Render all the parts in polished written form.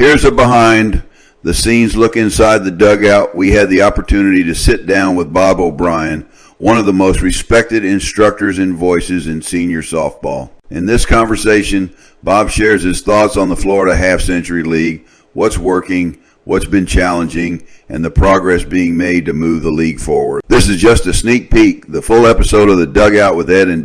Here's a behind the scenes look inside the dugout. We had the opportunity to sit down with Bob O'Brien, one of the most respected instructors and voices in senior softball. In this conversation, Bob shares his thoughts on the Florida Half-Century League, what's working, what's been challenging, and the progress being made to move the league forward. This is just a sneak peek. The full episode of The Dugout with Ed and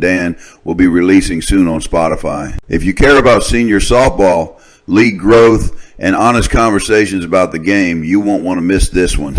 Dan will be releasing soon on Spotify. If you care about senior softball, league growth, and honest conversations about the game, you won't want to miss this one.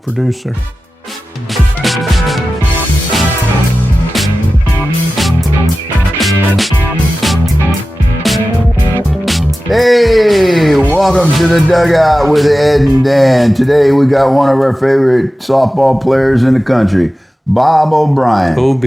Producer. Hey, welcome to the Dugout with Ed and Dan. Today we got one of our favorite softball players in the country, Bob O'Brien. OB,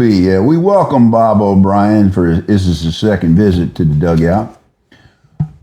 yeah. We welcome Bob O'Brien this is his second visit to the Dugout.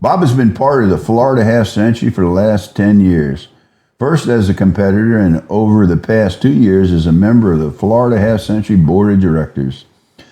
Bob has been part of the Florida Half-Century for the last 10 years. First as a competitor and over the past 2 years as a member of the Florida Half-Century Board of Directors.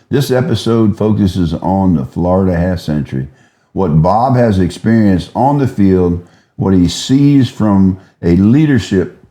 This episode focuses on the Florida Half-Century, what Bob has experienced on the field, what he sees from a leadership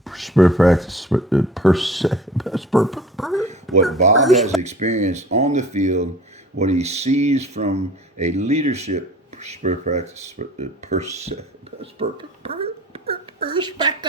what Bob has experienced on the field, what he sees from a leadership perspective.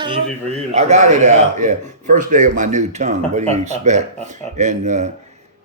Easy for you to I got it out. Yeah, first day of my new tongue. What do you expect? And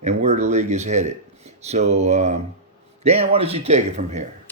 where the league is headed. So, Dan, why don't you take it from here?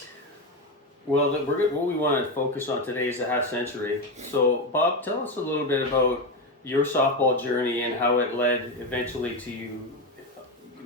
Well, what we want to focus on today is the half-century. So, Bob, tell us a little bit about your softball journey and how it led eventually to you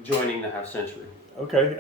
joining the half-century. Okay.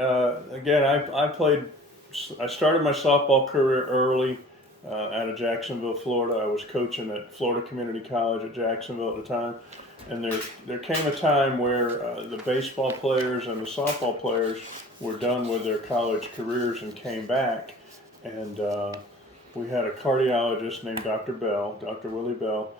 Again, I started my softball career early out of Jacksonville, Florida. I was coaching at Florida Community College at Jacksonville at the time. And there came a time where the baseball players and the softball players were done with their college careers and came back. And we had a cardiologist named Dr. Willie Bell,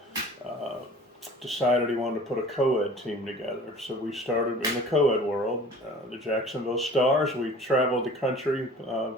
decided he wanted to put a co-ed team together. So we started in the co-ed world, the Jacksonville Stars. We traveled the country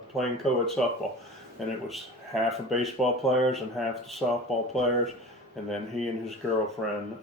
playing co-ed softball. And it was half the baseball players and half the softball players. And then he and his girlfriend.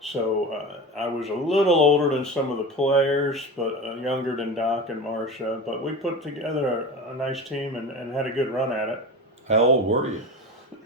So I was a little older than some of the players, but younger than Doc and Marcia. But we put together a nice team and had a good run at it. How old were you?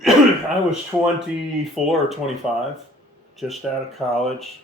I was 24 or 25, just out of college.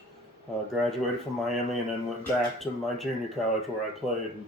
Graduated from Miami and then went back to my junior college where I played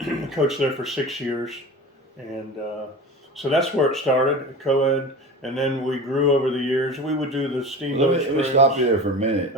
and coached there for 6 years. And so that's where it started, co-ed. And then we grew over the years. We would do the Steamboat Let me stop you there for a minute.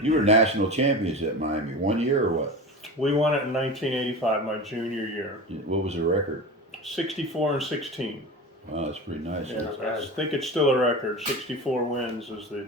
You were national champions at Miami 1 year or what? We won it in 1985, my junior year. What was the record? 64 and 16. Wow, that's pretty nice. Yeah, I think it's still a record. 64 wins is the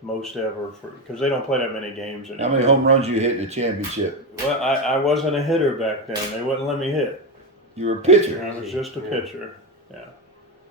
most ever because they don't play that many games anymore. How many home runs you hit in the championship? Well, I wasn't a hitter back then. They wouldn't let me hit. You were a pitcher. I was just a pitcher. Yeah.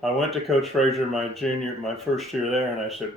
I went to Coach Frazier my first year there, and I said,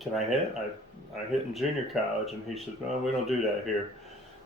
can I hit? I hit in junior college, and he said, no, we don't do that here.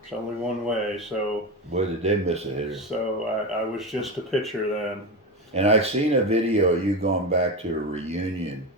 It's only one way. So. Boy, did they miss a hitter. So I was just a pitcher then. And I've seen a video of you going back to a reunion,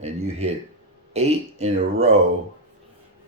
and you hit 8 in a row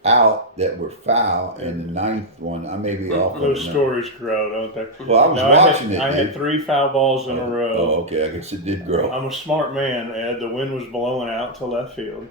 out that were foul, and the ninth one, I may be off. Those stories grow, don't they? Well, I was watching it. I had 3 foul balls in a row. Oh, okay. I guess it did grow. I'm a smart man, Ed. The wind was blowing out to left field,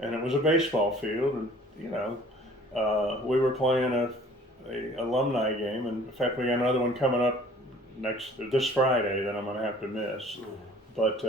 and it was a baseball field, and we were playing a alumni game, and in fact, we got another one coming up this Friday that I'm going to have to miss. But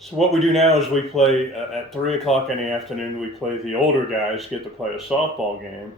so what we do now is we play at 3 o'clock in the afternoon. We play the older guys get to play a softball game.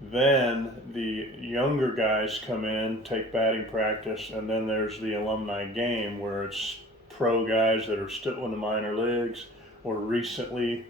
Then the younger guys come in, take batting practice, and then there's the alumni game where it's pro guys that are still in the minor leagues or recently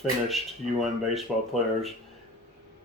finished baseball players.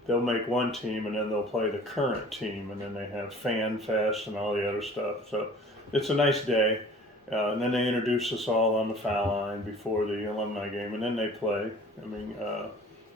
They'll make one team and then they'll play the current team, and then they have Fan Fest and all the other stuff. So it's a nice day. And then they introduce us all on the foul line before the alumni game, and then they play.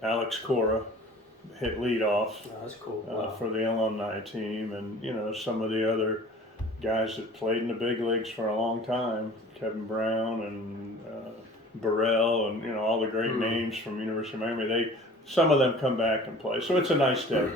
Alex Cora hit leadoff that's cool. Wow. for the alumni team, and some of the other guys that played in the big leagues for a long time, Kevin Brown and Burrell, and all the great names from University of Miami. Some of them come back and play, so it's a nice day.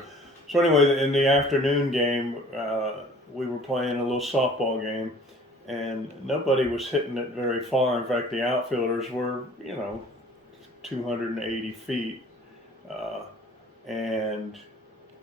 So anyway, in the afternoon game, we were playing a little softball game, and nobody was hitting it very far. In fact, the outfielders were 280 feet, and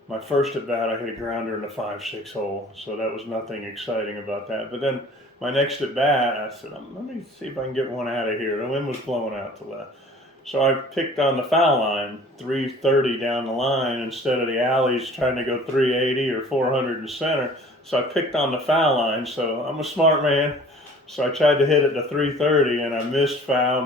my first at bat, I hit a grounder in the 5-6 hole, so that was nothing exciting about that. But then my next at bat, I said, let me see if I can get one out of here. The wind was blowing out to left. So I picked on the foul line, 330 down the line, instead of the alleys trying to go 380 or 400 in center. So I picked on the foul line, so I'm a smart man. So I tried to hit it to 330, and I missed foul,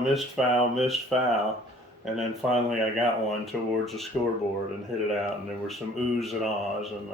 missed foul, missed foul. And then finally I got one towards the scoreboard and hit it out, and there were some oohs and ahs, and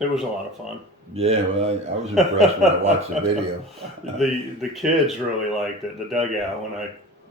it was a lot of fun. Yeah, well, I was impressed when I watched the video. The kids really liked it, the dugout.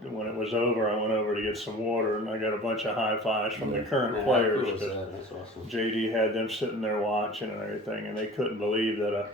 When it was over, I went over to get some water, and I got a bunch of high fives from the current players. Cool is that? That's awesome. JD had them sitting there watching and everything, and they couldn't believe that a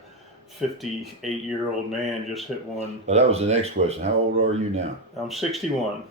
58-year-old man just hit one. Well, that was the next question. How old are you now? I'm 61.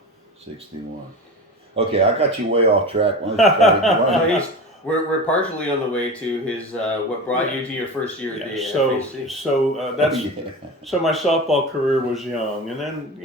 61. Okay, I got you way off track. Why don't you try to- We're partially on the way to his what brought you to your first year at the FAC. So my softball career was young, and then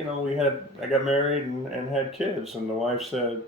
I got married and had kids, and the wife said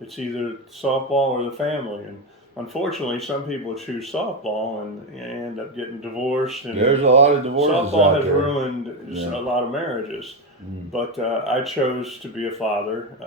it's either softball or the family, and unfortunately some people choose softball and end up getting divorced, and there's a lot of divorces softball out has there. ruined a lot of marriages. But I chose to be a father.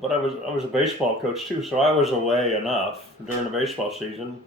But I was a baseball coach too, so I was away enough during the baseball season.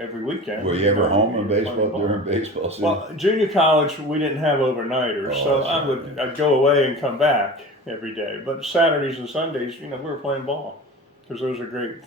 Every weekend. Were you ever home in baseball during baseball season? Well, junior college we didn't have overnighters, so I'd go away and come back every day. But Saturdays and Sundays, we were playing ball because those are great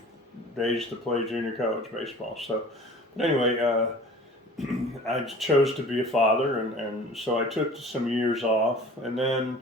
days to play junior college baseball. So, but anyway. I chose to be a father, and so I took some years off, and then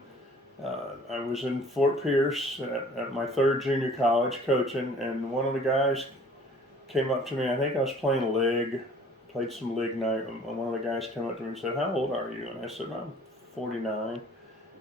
I was in Fort Pierce at my third junior college coaching, and one of the guys came up to me. I think I was playing played some league night, and one of the guys came up to me and said, "How old are you?" And I said, "I'm 49."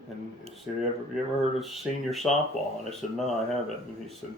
And he said, "You ever heard of senior softball?" And I said, "No, I haven't." And he said,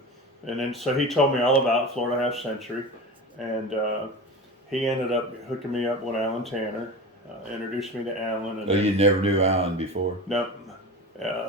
so he told me all about Florida Half Century, and he ended up hooking me up with Alan Tanner, introduced me to Alan. And you never knew Alan before? No.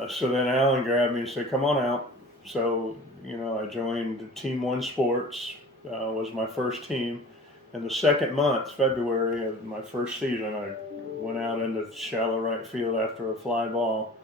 So then Alan grabbed me and said, "Come on out." So, I joined Team One Sports, was my first team. And the second month, February of my first season, I went out into shallow right field after a fly ball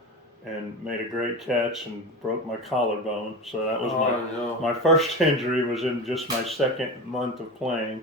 and made a great catch and broke my collarbone. So that was my first injury was in just my second month of playing.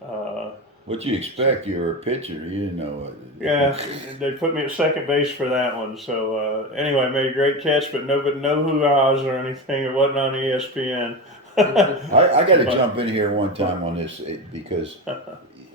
What'd you expect? You were a pitcher. You didn't know what. Yeah, they put me at second base for that one. So anyway, I made a great catch, but no hoo-ahs or anything. It wasn't on ESPN. I got to jump in here one time on this because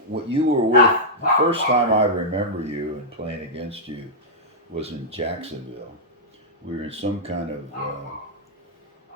what you were with, the first time I remember you and playing against you was in Jacksonville. We were in some kind of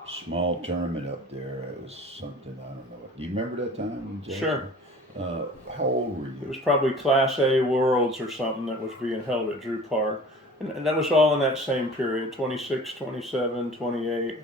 small tournament up there. It was something, I don't know. Do you remember that time in Jacksonville? Sure. How old were you? It was probably Class A Worlds or something that was being held at Drew Park. And that was all in that same period, 26, 27, 28.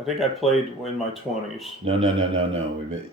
I think I played in my 20s. No.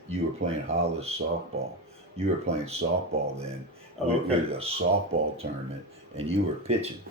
You were playing Hollis softball. You were playing softball then. Oh, okay. We were a softball tournament, and you were pitching.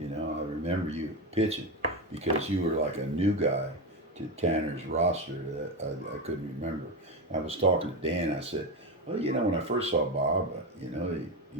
I remember you pitching because you were like a new guy to Tanner's roster that I couldn't remember. I was talking to Dan. I said, "Well, when I first saw Bob, he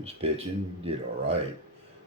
was pitching, did all right.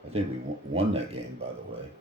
I think we won that game, by the way,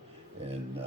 and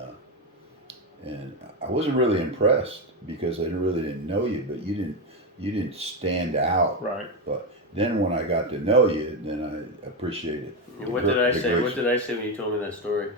I wasn't really impressed because I really didn't know you, but you didn't stand out. Right. But then when I got to know you, then I appreciated it. What did I say? What did I say when you told me that story?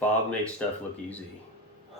Bob makes stuff look easy.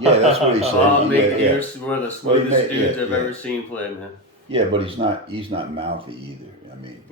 Yeah, that's what he said. Bob makes one of the smoothest dudes I've ever seen play, man. Yeah, but he's not mouthy either. I mean,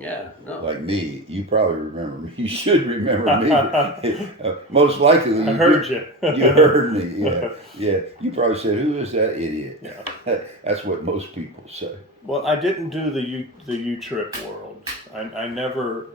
like me, you probably remember me. You should remember me. Most likely, I heard you. You heard me. Yeah. You probably said, "Who is that idiot?" Yeah. That's what most people say. Well, I didn't do the U-Trip World. I never.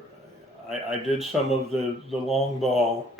I did some of the long ball,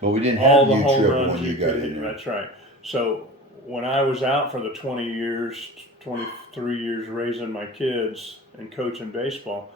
But we didn't all have the U home trip runs when you you got could in hit. there. That's right. So when I was out for the 20 years, 23 years raising my kids and coaching baseball,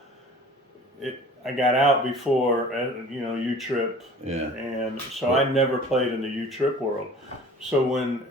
I got out before U trip, Yeah. and so I never played in the U trip world. So when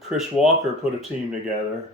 Chris Walker put a team together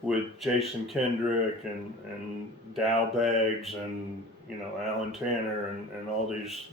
with Jason Kendrick and Dow Beggs and Alan Tanner and all these,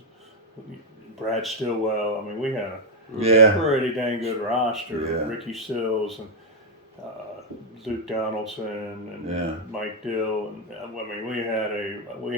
Brad Stillwell. I mean, we had a pretty dang good roster. Yeah. Ricky Sills and Luke Donaldson and Mike Dill, and I mean we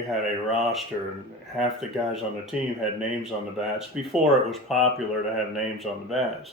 had a roster, and half the guys on the team had names on the bats before it was popular to have names on the bats.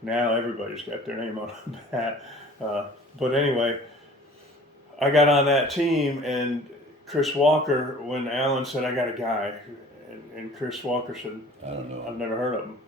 Now everybody's got their name on the bat. But anyway, I got on that team, and Chris Walker, when Alan said, I got a guy, and Chris Walker said, I don't know. I've never heard of him.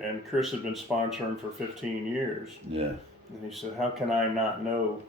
And Chris had been sponsoring for 15 years. Yeah. And he said, how can I not know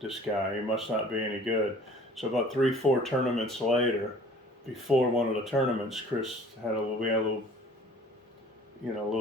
this guy? He must not be any good. So about 3-4 tournaments later, before one of the tournaments, we had a little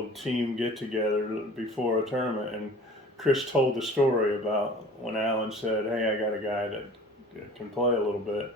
team get together before a tournament, and Chris told the story about when Alan said, hey, I got a guy that can play a little bit.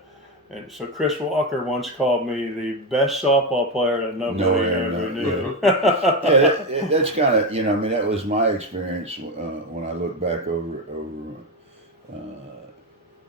And so Chris Walker once called me the best softball player that nobody ever knew. Yeah, that's kind of, I mean, that was my experience when I look back over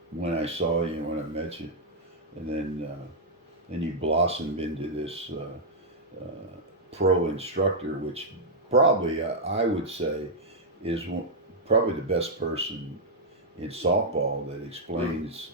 when I saw you, when I met you. And then you blossomed into this pro instructor, which probably, I would say, is probably the best person in softball that explains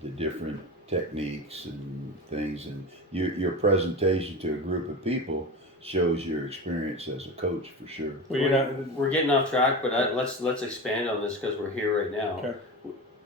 the different techniques and things, and your presentation to a group of people shows your experience as a coach for sure. Well, we're getting off track, but let's expand on this because we're here right now. Okay.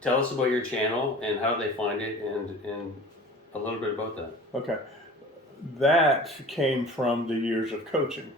Tell us about your channel and how they find it, and a little bit about that. Okay. That came from the years of coaching.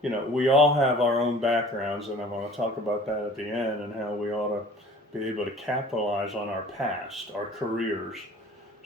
We all have our own backgrounds, and I'm going to talk about that at the end, and how we ought to be able to capitalize on our past, our careers.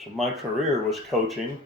So my career was coaching.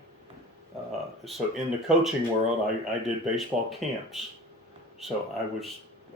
So in the coaching world, I did baseball camps. So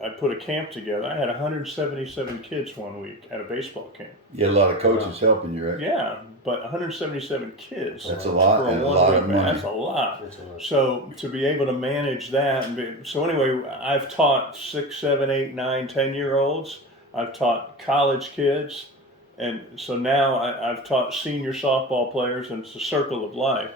I put a camp together. I had 177 kids one week at a baseball camp. You had a lot of coaches helping you, right? Yeah, but 177 kids. That's a lot, for and a lot of money. That's a lot. So to be able to manage that, so anyway, I've taught 6, 7, 8, 9, 10-year-olds. I've taught college kids, and so now I've taught senior softball players, and it's a circle of life.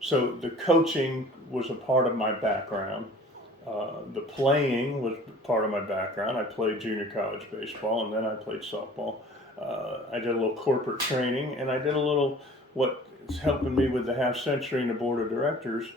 So the coaching was a part of my background. The playing was part of my background. I played junior college baseball, and then I played softball. I did a little corporate training, and I did a little what's helping me with the half century and the board of directors.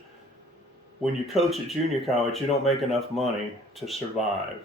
When you coach at junior college, you don't make enough money to survive.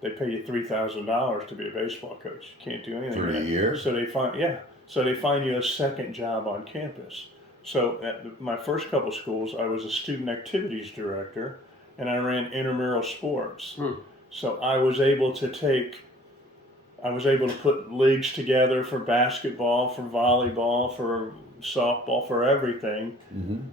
They pay you $3,000 to be a baseball coach. You can't do anything. For a year? So they find you a second job on campus. So at my first couple of schools, I was a student activities director, and I ran intramural sports. So I was able to put leagues together for basketball, for volleyball, for softball, for everything,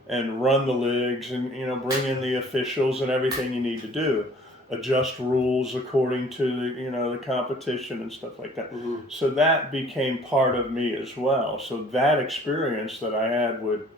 and run the leagues, and bring in the officials and everything you need to do. Adjust rules according to the competition and stuff like that. So that became part of me as well. So that experience that I had with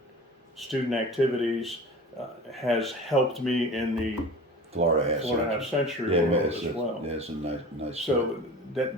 student activities has helped me in the Florida half century world as well. Yeah, it's a nice. So that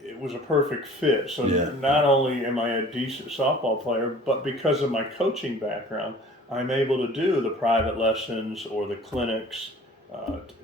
it was a perfect fit. So not only am I a decent softball player, but because of my coaching background, I'm able to do the private lessons or the clinics.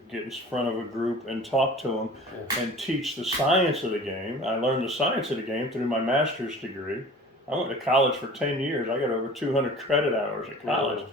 Get in front of a group and talk to them and teach the science of the game. I learned the science of the game through my master's degree. I went to college for 10 years. I got over 200 credit hours at college.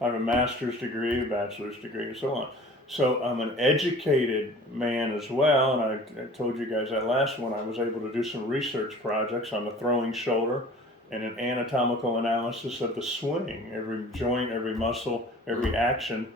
I have a master's degree, a bachelor's degree, and so on. So I'm an educated man as well, and I told you guys that last one. I was able to do some research projects on the throwing shoulder and an anatomical analysis of the swing, every joint, every muscle, every action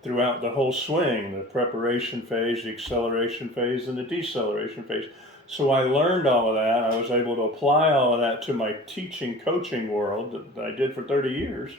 throughout the whole swing, the preparation phase, the acceleration phase, and the deceleration phase. So I learned all of that. I was able to apply all of that to my teaching, coaching world that I did for 30 years.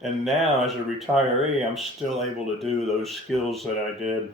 And now, as a retiree, I'm still able to do those skills that I did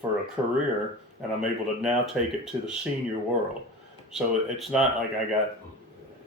for a career, and I'm able to now take it to the senior world. So it's not like I got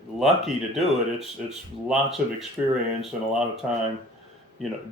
lucky to do it. It's lots of experience and a lot of time,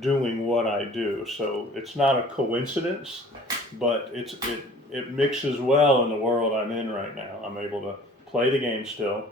doing what I do. So it's not a coincidence, but it mixes well in the world I'm in right now. I'm able to play the game still,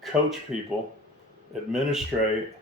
coach people, administrate,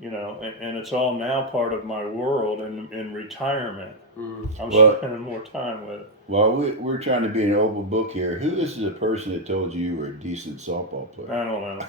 and it's all now part of my world in retirement. I'm spending more time with it. Well, we're trying to be an open book here. Who is the person that told you were a decent softball player? I don't know.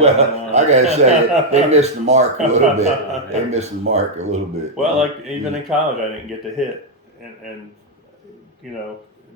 Well, I gotta say, they missed the mark a little bit. Well, like even in college, I didn't get to hit, and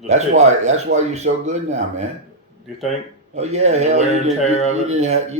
that's why you're so good now, man. You think? Oh yeah, hell, wear and tear you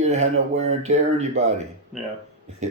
didn't have no wear and tear in your body. Yeah.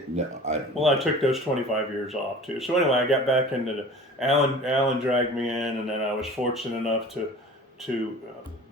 No, I don't. Well, I took those 25 years off too. So anyway, I got back into the Alan dragged me in, and then I was fortunate enough to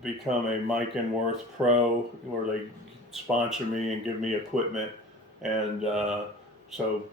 become a Mike and Worth Pro, where they sponsor me and give me equipment, and so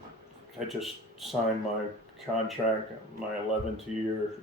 I just signed my contract, my 11th year.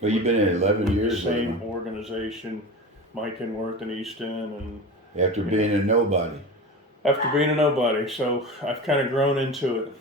Well, you've been in 11 years. Same organization, Mike and Worth in Easton, and after being a nobody. After being a nobody, so I've kind of grown into it.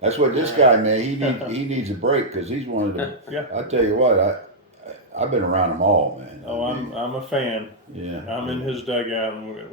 That's what this guy, man. He needs a break because he's one of the. Yeah. I tell you what, I've been around them all, man. Oh, I'm a fan. Yeah. I'm in his dugout, and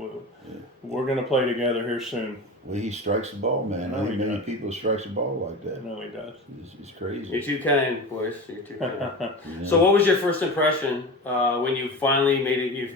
we're gonna play together here soon. Well, he strikes the ball, man. No, Not many people strikes the ball like that. No, he does. It's crazy. You're too kind, boys. You're too kind. Yeah. So, what was your first impression when you finally made it? You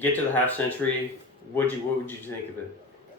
get to the half century. What would you think of it?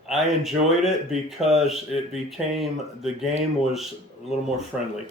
I enjoyed it because the game was a little more friendly.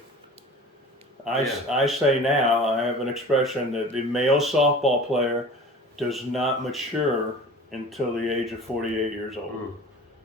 I say now, I have an expression that the male softball player does not mature until the age of 48 years old.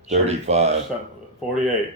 35. 48.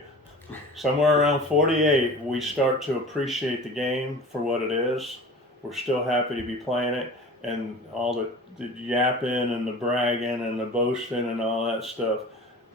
Somewhere around 48, we start to appreciate the game for what it is. We're still happy to be playing it, and all the yapping and the bragging and the boasting and all that stuff,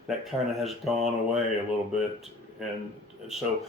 that kind of has gone away a little bit. And so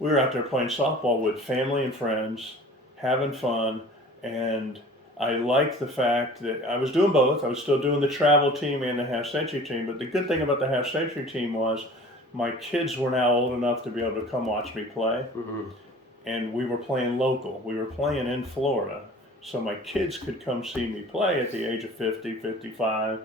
we were out there playing softball with family and friends, having fun, and I liked the fact that I was doing both. I was still doing the travel team and the half-century team, but the good thing about the half-century team was my kids were now old enough to be able to come watch me play, and we were playing local. We were playing in Florida, so my kids could come see me play at the age of 50, 55,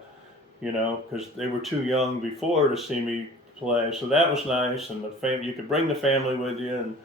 because they were too young before to see me play. So that was nice, and you could bring the family with you, and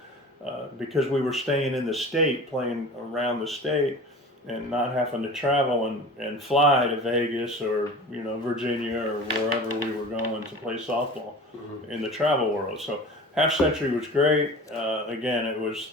because we were staying in the state, playing around the state, and not having to travel and fly to Vegas or Virginia or wherever we were going to play softball in the travel world. So half century was great. Again, it was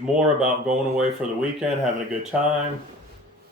more about going away for the weekend, having a good time.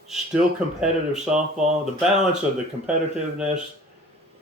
Still competitive softball. The balance of the competitiveness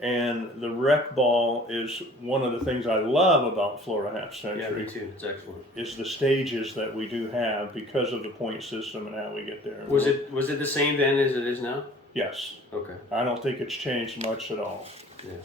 and the rec ball is one of the things I love about Florida Half Century. Yeah, me too. It's excellent. Is the stages that we do have because of the point system and how we get there. Was it the same then as it is now? Yes. Okay. I don't think it's changed much at all. Yeah.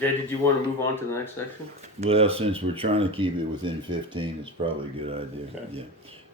Jay, did you want to move on to the next section? Well, since we're trying to keep it within 15, it's probably a good idea. Okay.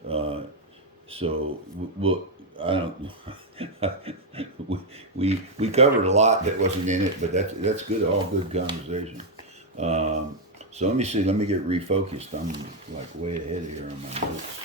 Yeah. So I don't. we covered a lot that wasn't in it, but that's good. All good conversation. So let me see. Let me get refocused. I'm like way ahead here on my notes.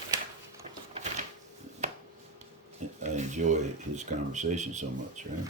I enjoy his conversation so much, right?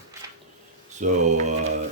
So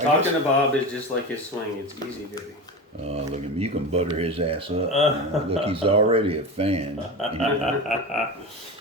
talking to Bob is just like his swing. It's easy, baby. Look at me. You can butter his ass up. Look, he's already a fan.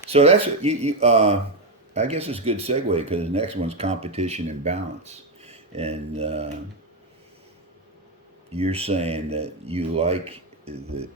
So that's I guess it's a good segue because the next one's competition and balance, and you're saying that you like the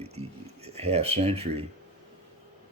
half century,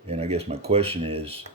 and I guess my question is,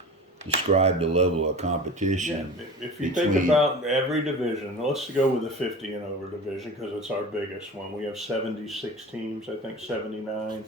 describe the level of competition. Yeah, if you think about every division, let's go with the 50 and over division because it's our biggest one. We have 76 teams, I think 79.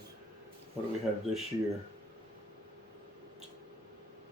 What do we have this year?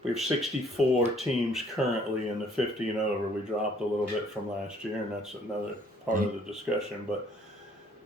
We have 64 teams currently in the 50 and over. We dropped a little bit from last year, and that's another part of the discussion. But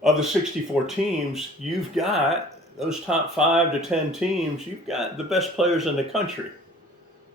of the 64 teams, you've got those top 5 to 10 teams. You've got the best players in the country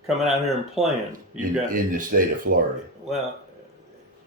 coming out here and playing. You've got in the state of Florida. Well,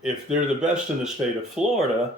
if they're the best in the state of Florida,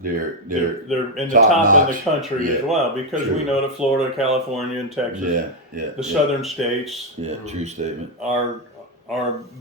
they're in the top in the country as well, because true. we know that Florida, California, and Texas, the southern states, true statement, are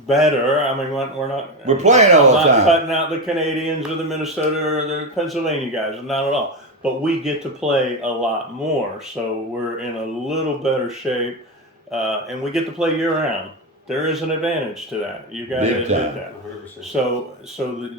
better. I mean, we're playing all the time. Not cutting out the Canadians or the Minnesota or the Pennsylvania guys, not at all. But we get to play a lot more, so we're in a little better shape, and we get to play year round. There is an advantage to that. You got to admit that. 100%. So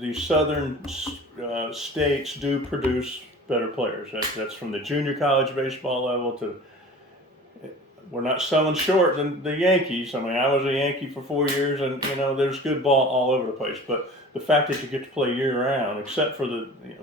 the southern states do produce better players. That's from the junior college baseball level to. We're not selling short than the Yankees. I mean, I was a Yankee for 4 years, and there's good ball all over the place. But the fact that you get to play year round, except for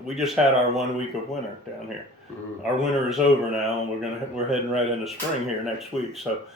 we just had our 1 week of winter down here. Mm-hmm. Our winter is over now, and we're heading right into spring here next week. So.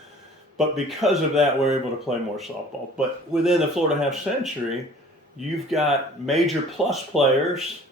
But because of that, we're able to play more softball. But within the Florida Half Century, you've got major plus players,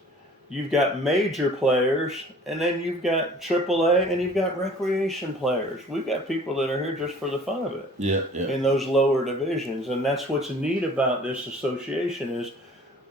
you've got major players, and then you've got AAA, and you've got recreation players. We've got people that are here just for the fun of it. In those lower divisions. And that's what's neat about this association is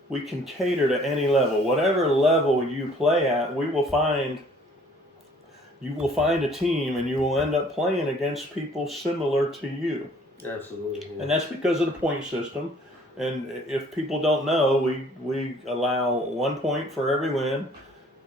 we can cater to any level. Whatever level you play at, you will find a team and you will end up playing against people similar to you. Absolutely. Yeah. And that's because of the point system. And if people don't know, we allow 1 point for every win,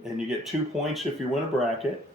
and you get 2 points if you win a bracket.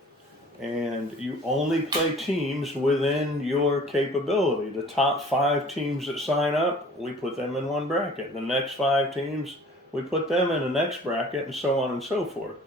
And you only play teams within your capability. The top 5 teams that sign up, we put them in one bracket. The next 5 teams, we put them in the next bracket, and so on and so forth.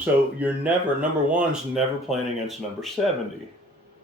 So you're number one's never playing against number 70.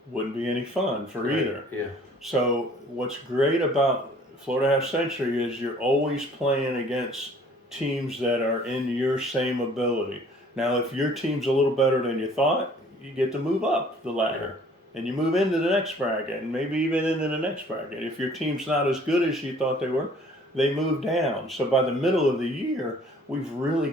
Wouldn't be any fun for either. Yeah. So what's great about Florida Half Century is you're always playing against teams that are in your same ability. Now, if your team's a little better than you thought, you get to move up the ladder. And you move into the next bracket, and maybe even into the next bracket. If your team's not as good as you thought they were, they move down. So by the middle of the year, we've really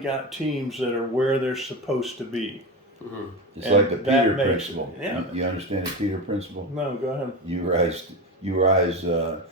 got teams that are where they're supposed to be. Mm-hmm. It's like the Peter principle. You understand the Peter principle? No, go ahead. You rise to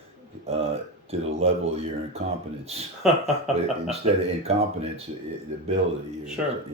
the level of your incompetence. But instead of incompetence, the ability. Sure.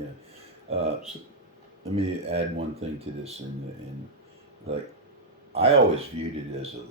Let me add one thing to this, and like I always viewed it as a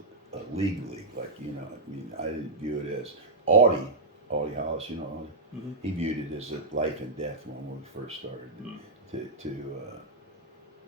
league. Like I didn't view it as Audie Hollis. Audie. Mm-hmm. He viewed it as a life and death when we first started to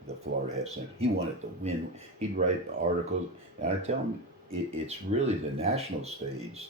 the Florida Half Century. He wanted to win. He'd write articles, and I tell him it's really the national stage.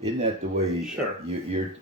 Isn't that the way? Sure. You're.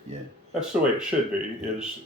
That's the way it should be. Is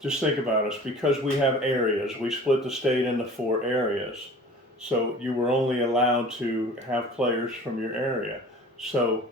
just think about us, because we have areas. We split the state into 4 areas, so you were only allowed to have players from your area. So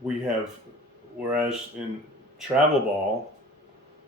we have, whereas in travel ball,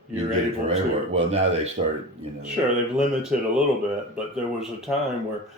you're able to. Well, now they started, Sure, they've limited a little bit, but there was a time where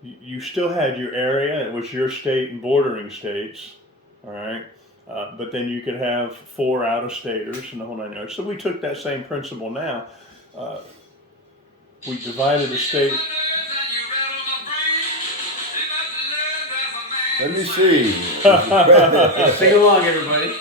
you still had your area. It was your state and bordering states, all right? But then you could have 4 out-of-staters and the whole 9 yards. So we took that same principle now. We divided the state. Let me see. Sing along, everybody.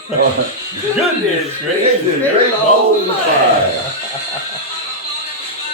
Goodness gracious. Great balls in the fire.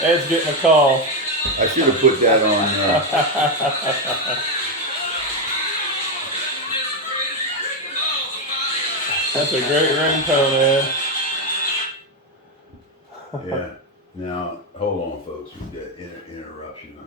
Ed's getting a call. I should have put that on. That's a great ringtone, Ed. Yeah. Now, hold on, folks, with that interruption.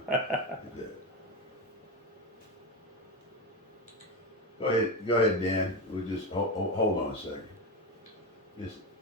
Go ahead, Dan. We'll just hold on a second.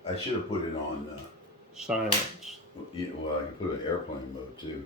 I should have put it on. Silence. Well, I can put it in airplane mode too.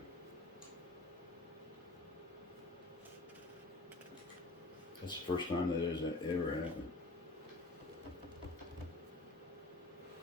That's the first time that has ever happened.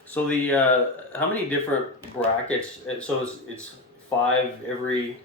So how many different brackets? So it's 5 every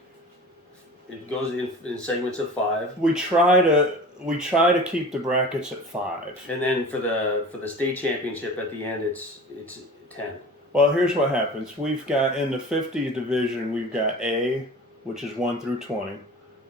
it goes in segments of 5. We try to keep the brackets at 5. And then for the state championship at the end, it's 10. Well, here's what happens. We've got in the 50 division, we've got A, which is 1 through 20,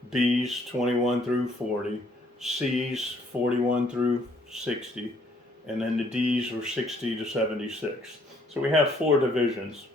B's 21 through 40, C's 41 through 60, and then the D's were 60 to 76. So we have 4 divisions.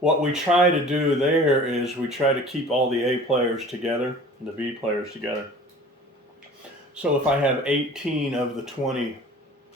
What we try to do there is we try to keep all the A players together and the B players together. So if I have 18 of the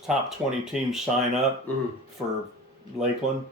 top 20 teams sign up for Lakeland,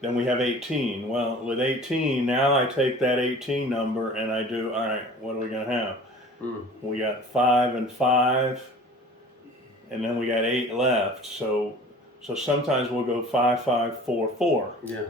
then we have 18. Well, with 18, now I take that 18 number and I do, all right, what are we going to have? We got 5 and 5, and then we got 8 left. So sometimes we'll go 5, 5, 4, 4. Yeah.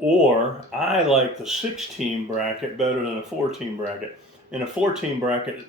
Or I like the 6-team bracket better than a 4-team bracket. In a 4-team bracket,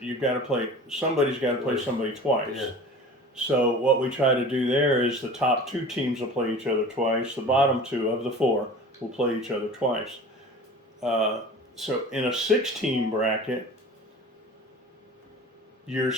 somebody's got to play somebody twice. Yeah. So what we try to do there is the top 2 teams will play each other twice. The bottom 2 of the 4 will play each other twice. So in a 6-team bracket, you're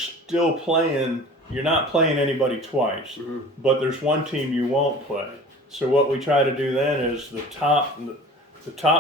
not playing anybody twice, but there's one team you won't play. So what we try to do then is the top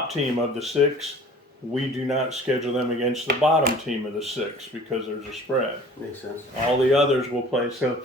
team of the 6, we do not schedule them against the bottom team of the 6 because there's a spread. Makes sense. All the others will play. So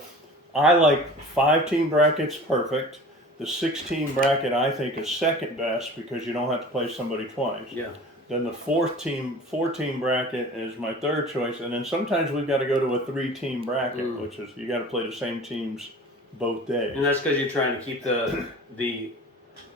I like 5-team brackets perfect. The 6-team bracket I think is second best because you don't have to play somebody twice. Yeah. Then the 4-team bracket is my third choice, and then sometimes we've got to go to a 3-team bracket, which is you got to play the same teams both days. And that's because you're trying to keep the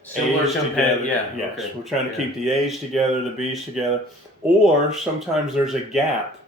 similar A's together. Yeah. Yes, Okay. we're trying to keep the A's together, the B's together, or sometimes there's a gap.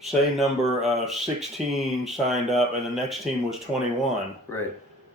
Say number 16 signed up, and the next team was 21. Right.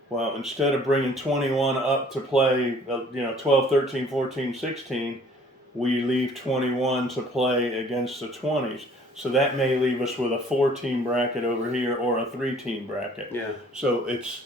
Well, instead of bringing 21 up to play, 12, 13, 14, 16, we leave 21 to play against the 20s. So that may leave us with a 4-team bracket over here or a 3-team bracket. Yeah. So it's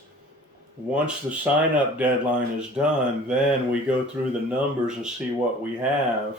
once the sign-up deadline is done, then we go through the numbers and see what we have,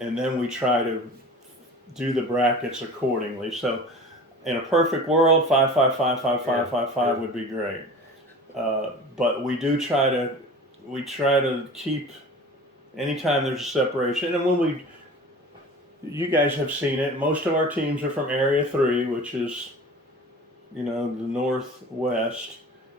and then we try to do the brackets accordingly. So in a perfect world, 5, 5, 5, 5, 5, 5, 5 would be great. But we try to keep, anytime there's a separation, and when you guys have seen it, most of our teams are from Area 3, which is, the Northwest,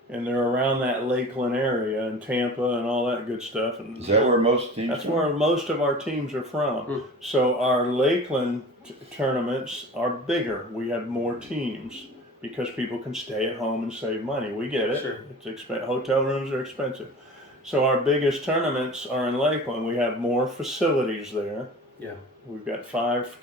and they're around that Lakeland area and Tampa and all that good stuff. And is that where most teams that's from? where most of our teams are from. So our Lakeland tournaments are bigger. We have more teams because people can stay at home and save money. We get it. Sure. It's hotel rooms are expensive. So our biggest tournaments are in Lakeland. We have more facilities there. Yeah. We've got 5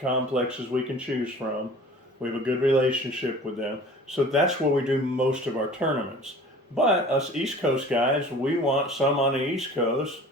complexes we can choose from. We have a good relationship with them. So that's where we do most of our tournaments. But us East Coast guys, we want some on the East Coast.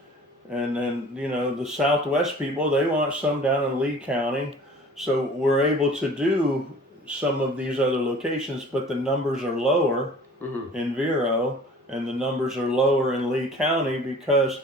And then, the Southwest people, they want some down in Lee County. So we're able to do some of these other locations, but the numbers are lower in Vero, and the numbers are lower in Lee County because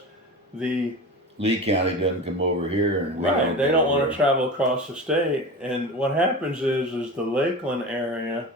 the Lee County doesn't come over here, and they don't want to travel across the state. And what happens is the Lakeland area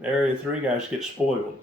3 guys get spoiled.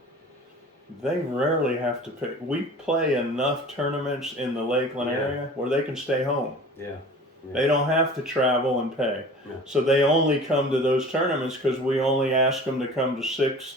They rarely have to pay. We play enough tournaments in the Lakeland area where they can stay home. Yeah. They don't have to travel and pay. Yeah. So they only come to those tournaments because we only ask them to come to 6.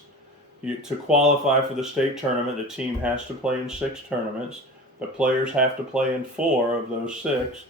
To qualify for the state tournament, the team has to play in 6 tournaments. The players have to play in 4 of those 6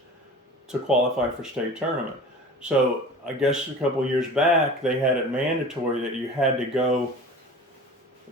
to qualify for state tournament. So I guess a couple of years back, they had it mandatory that you had to go.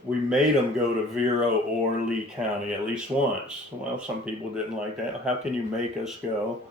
We made them go to Vero or Lee County at least once. Well, some people didn't like that. How can you make us go?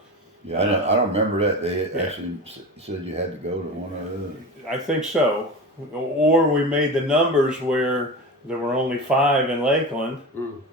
Yeah, I don't remember that. They actually said you had to go to one or the other. I think so. Or we made the numbers where there were only 5 in Lakeland.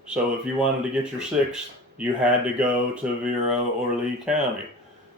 So if you wanted to get your 6, you had to go to Vero or Lee County.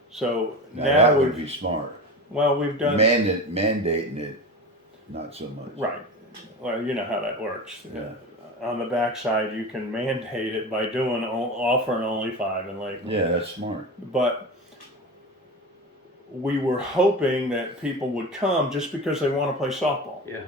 So now that would be smart. Well, we've done mandating it, not so much. Right. Well, you know how that works. Yeah. On the backside, you can mandate it by offering only 5 in Lakeland. Yeah, that's smart. But we were hoping that people would come just because they want to play softball. Yeah.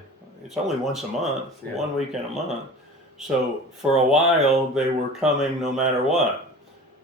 It's only once a month, Yeah. 1 weekend a month. So for a while, they were coming no matter what.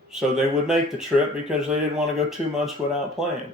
So they would make the trip because they didn't want to go 2 months without playing.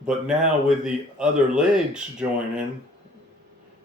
But now with the other leagues joining,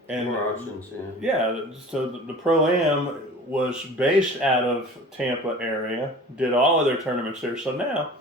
and More options, yeah. yeah, so the Pro-Am was based out of Tampa area, did all of their tournaments there. So now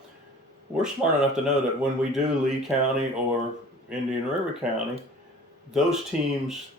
we're smart enough to know that when we do Lee County or Indian River County, those teams,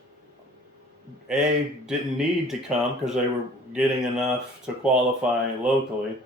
didn't need to come because they were getting enough to qualify locally,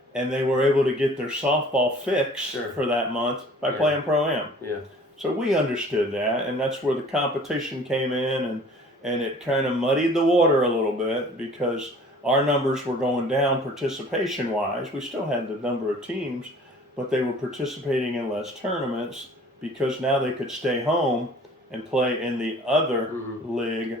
and they were able to get their softball fix Sure. for that month by Yeah. playing Pro-Am. Yeah. So we understood that, and that's where the competition came in, and it kind of muddied the water a little bit because our numbers were going down participation-wise. We still had the number of teams, but they were participating in less tournaments because now they could stay home and play in the other league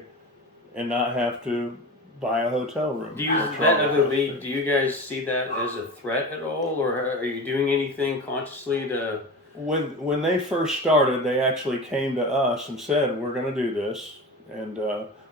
and not have to buy a hotel room. Do you that other league? Do you guys see that as a threat at all, or are you doing anything consciously to? When they first started, they actually came to us and said, "We're going to do this, and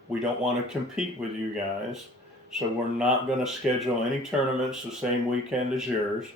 we don't want to compete with you guys, so we're not going to schedule any tournaments the same weekend as yours."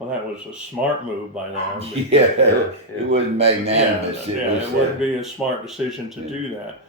Well, that was a smart move by them. It wasn't magnanimous. It wouldn't be a smart decision to do that.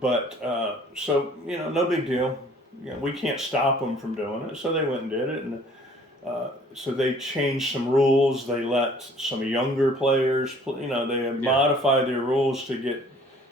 But so no big deal. We can't stop them from doing it, so they went and did it, and so they changed some rules. They let some younger players, they have modified their rules to get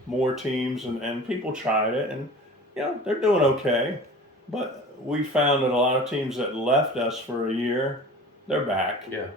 more teams, and people tried it, and they're doing okay. But we found that a lot of teams that left us for a year, they're back. Yeah.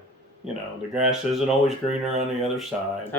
The grass isn't always greener on the other side.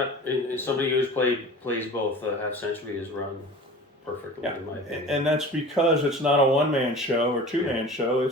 Somebody who's plays both half century has run perfectly, in my opinion. And that's because it's not a one-man show or two-man show.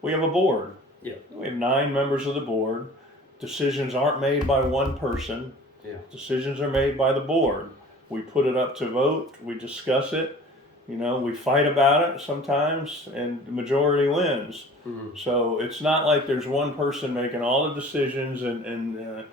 We have a board. Yeah. We have 9 members of the board. Decisions aren't made by one person. Yeah. Decisions are made by the board. We put it up to vote. We discuss it. We fight about it sometimes, and the majority wins. Mm-hmm. So it's not like there's one person making all the decisions, and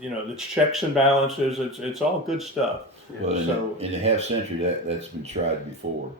it's checks and balances. It's all good stuff. Yeah. Well, in the half century, that's been tried before,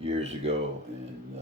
years ago, and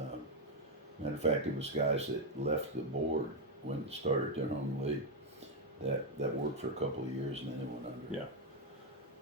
matter of fact, it was guys that left the board when it started their own league that worked for a couple of years, and then they went under. Yeah.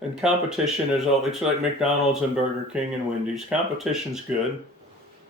And competition it's like McDonald's and Burger King and Wendy's. Competition's good.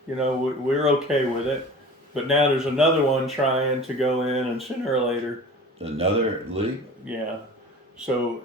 We're okay with it. But now there's another one trying to go in, and sooner or later. Another league? Yeah. So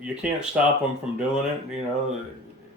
you can't stop them from doing it.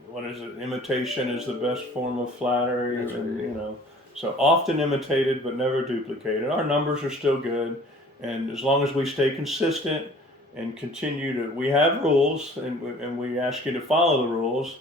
What is it? Imitation is the best form of flattery. That's right. So often imitated but never duplicated. Our numbers are still good. And as long as we stay consistent and continue we have rules, and we ask you to follow the rules,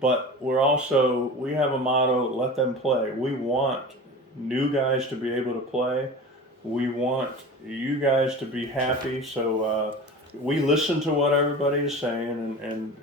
but we have a motto: let them play. We want new guys to be able to play. We want you guys to be happy. So we listen to what everybody is saying, and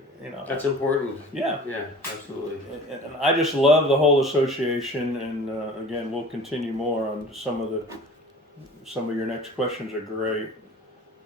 that's important. Yeah. Yeah, absolutely. And I just love the whole association, and again, we'll continue more on some of your next questions are great.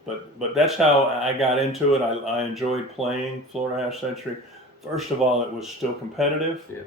But that's how I got into it. I enjoyed playing Florida Half Century. First of all, it was still competitive. Yeah.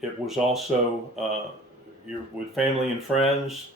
It was also you're with family and friends.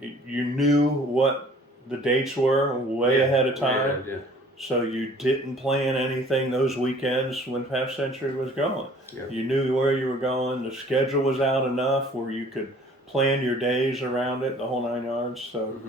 You knew what the dates were way ahead of time. Yeah. So you didn't plan anything those weekends when Half Century was going. Yeah. You knew where you were going. The schedule was out enough where you could plan your days around it, the whole 9 yards. So.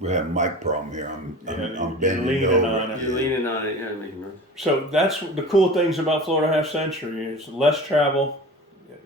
We have a mic problem here. I'm you're bending leaning over. on it. You're leaning on it, yeah, making noise. So that's the cool things about Florida Half Century is less travel.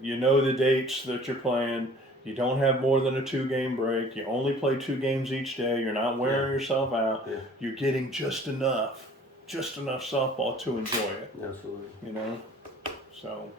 You know the dates that you're playing. You don't have more than a 2-game break. You only play 2 games each day. You're not wearing yourself out. Yeah. You're getting just enough softball to enjoy it. Absolutely. So.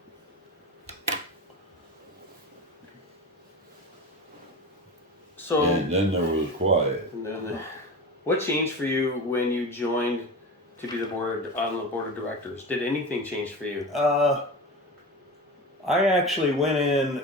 So. And then there was quiet. And then, what changed for you when you joined to be on the board of directors? Did anything change for you? I actually went in.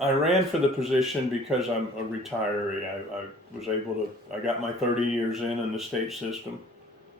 I ran for the position because I'm a retiree. I got my 30 years in the state system.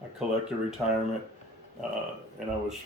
I collected retirement, and I was,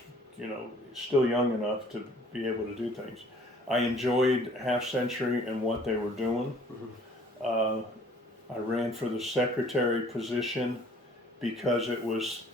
still young enough to be able to do things. I enjoyed Half Century and what they were doing. I ran for the secretary position because it was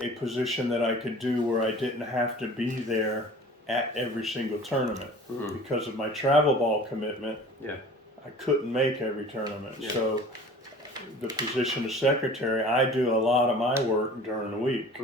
a position that I could do where I didn't have to be there at every single tournament. Because of my travel ball commitment. Yeah. I couldn't make every tournament. Yeah. So the position of secretary, I do a lot of my work during the week.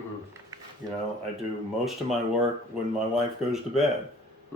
I do most of my work when my wife goes to bed.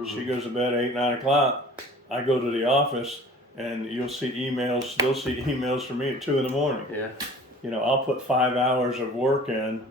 She goes to bed 8, 9 o'clock. I go to the office, and you'll see emails. They'll see emails from me at 2 in the morning. Yeah. I'll put 5 hours of work in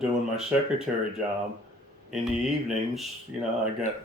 doing my secretary job. In the evenings, I got,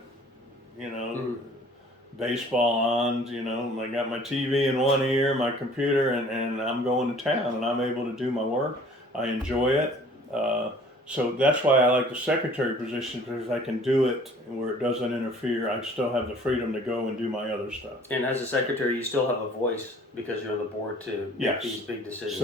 baseball on. I got my TV in one ear, my computer, and I'm going to town, and I'm able to do my work. I enjoy it. So that's why I like the secretary position, because I can do it where it doesn't interfere. I still have the freedom to go and do my other stuff. And as a secretary, you still have a voice because you're on the board to make these big decisions.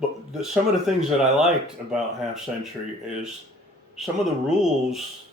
But some of the things that I liked about Half Century is some of the rules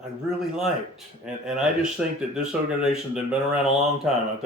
I really liked. And I just think that this organization has been around a long time.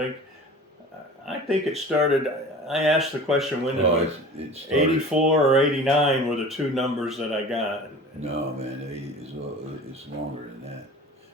I think it started, I asked the question, when did it started? 84 or 89 were the two numbers that I got. No, man, it's longer than that.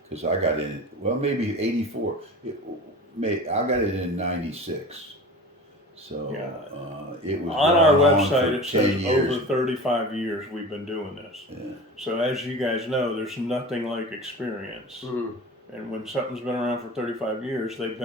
Because I got in, maybe 84. I got it in 96. So it was on our going website. On It says years. over 35 years we've been doing this. Yeah. So as you guys know, there's nothing like experience. And when something's been around for 35 years, they've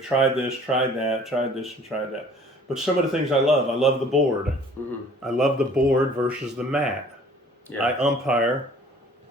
tried this, tried that, tried this, and tried that. But some of the things I love the board. I love the board versus the mat. Yeah. I umpire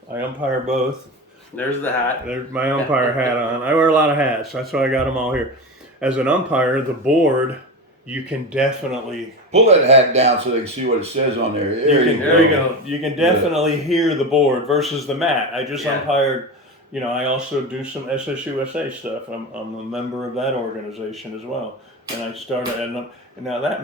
both. There's the hat. There's my umpire hat on. I wear a lot of hats. That's why I got them all here. As an umpire, the board, you can definitely pull that hat down so they can see what it says on there. There you go. You can definitely hear the board versus the mat. I just umpired. I also do some SSUSA stuff. I'm a member of that organization as well. And I started, and now that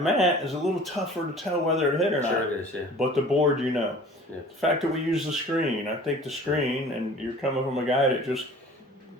mat is a little tougher to tell whether it hit or not. Sure it is, yeah. But the board, Yeah. The fact that we use the screen, I think the screen, and you're coming from a guy that just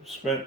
spent,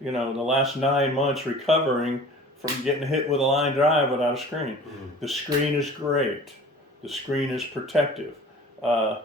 the last 9 months recovering from getting hit with a line drive without a screen. The screen is great. The screen is protective. Not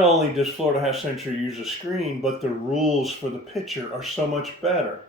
only does Florida Half Century use a screen, but the rules for the pitcher are so much better.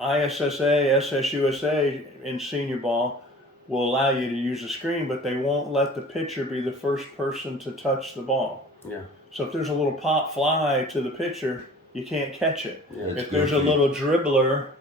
ISSA, SSUSA in senior ball will allow you to use a screen, but they won't let the pitcher be the first person to touch the ball. Yeah. So if there's a little pop fly to the pitcher, you can't catch it. Yeah, if there's a little dribbler,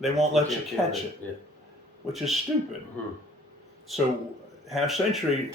they won't let you catch it, yeah. Which is stupid. So Half Century,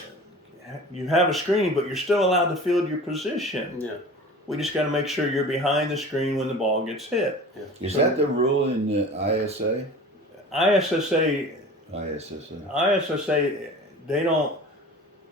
you have a screen, but you're still allowed to field your position. Yeah. We just got to make sure you're behind the screen when the ball gets hit. Yeah. Is that the rule in the ISA? ISSA, they don't,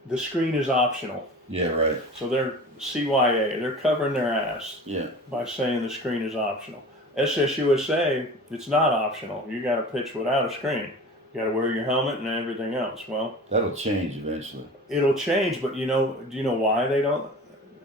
the screen is optional. Yeah, right. So they're CYA, they're covering their ass by saying the screen is optional. SSUSA, it's not optional. You got to pitch without a screen. You got to wear your helmet and everything else. Well, that'll change eventually. It'll change, but do you know why they don't?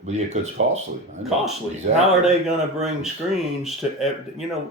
Well, yeah, because it's costly. Costly. Exactly. How are they going to bring screens to?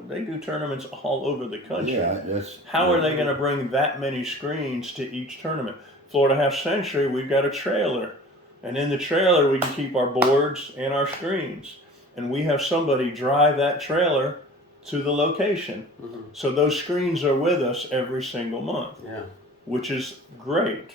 They do tournaments all over the country. Yeah, How are they going to bring that many screens to each tournament? Florida Half Century, we've got a trailer, and in the trailer we can keep our boards and our screens, and we have somebody drive that trailer to the location. So those screens are with us every single month. Yeah. Which is great.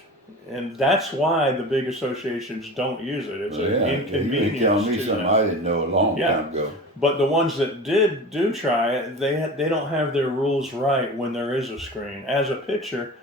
And that's why the big associations don't use it. It's an inconvenience. You're telling me something I didn't know a long time ago. But the ones that do try it, they don't have their rules right when there is a screen. As a pitcher,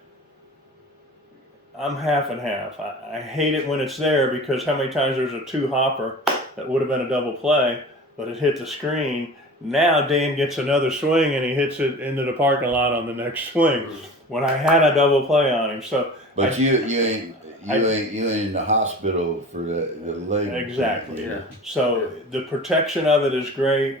I'm half and half. I hate it when it's there because how many times there's a two-hopper that would have been a double play, but it hit the screen. Now Dan gets another swing and he hits it into the parking lot on the next swing when I had a double play on him. So, but you You ain't in the hospital for that leg. Exactly. Yeah. So the protection of it is great,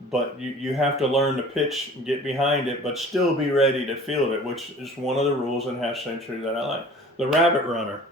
but you have to learn to pitch and get behind it, but still be ready to field it, which is one of the rules in half century that I like. The rabbit runner.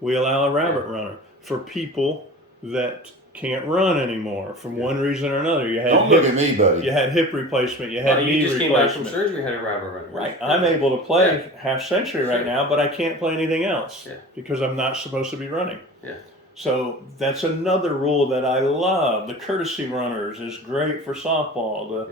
We allow a rabbit runner for people that can't run anymore from one reason or another. You had Don't look at me, buddy. You had hip replacement. You had knee you just replacement. came back from surgery, had a rabbit runner. Right. I'm able to play half century right now, but I can't play anything else because I'm not supposed to be running. Yeah. So that's another rule that I love. The courtesy runners is great for softball.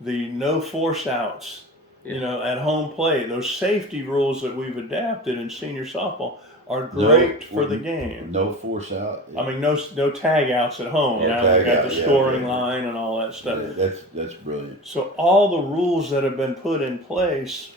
The no force outs, at home plate. Those safety rules that we've adapted in senior softball are great for the game. No force out. I mean, no tag outs at home. Now we've got the scoring line and all that stuff. Yeah, that's brilliant. So all the rules that have been put in place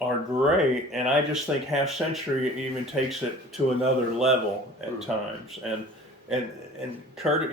are great, and I just think half century even takes it to another level at times. And Kurt,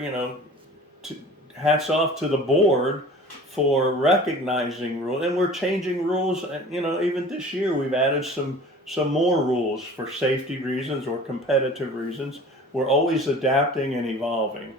hats off to the board for recognizing rules, and we're changing rules. Even this year we've added some more rules for safety reasons or competitive reasons. We're always adapting and evolving.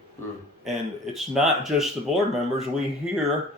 And it's not just the board members. We hear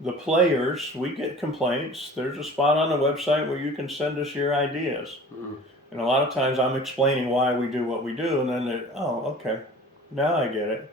the players, we get complaints. There's a spot on the website where you can send us your ideas. And a lot of times I'm explaining why we do what we do, and then they're, oh, okay, now I get it.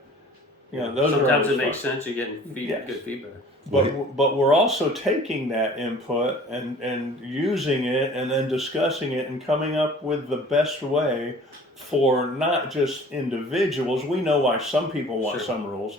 Those Sometimes are it makes sense. You're getting good feedback. But we're also taking that input and using it and then discussing it and coming up with the best way for not just individuals. We know why some people want some rules,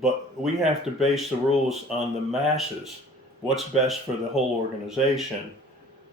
but we have to base the rules on the masses. What's best for the whole organization.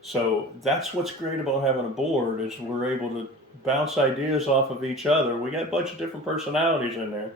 So that's what's great about having a board is we're able to bounce ideas off of each other. We got a bunch of different personalities in there.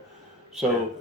So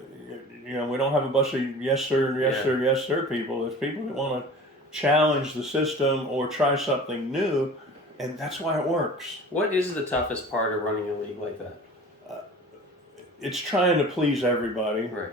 we don't have a bunch of yes sir, yes sir, yes sir people. There's people that want to challenge the system or try something new, and that's why it works. What is the toughest part of running a league like that? It's trying to please everybody. Right.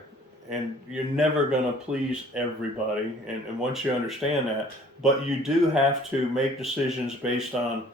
And you're never going to please everybody, and once you understand that, but you do have to make decisions based on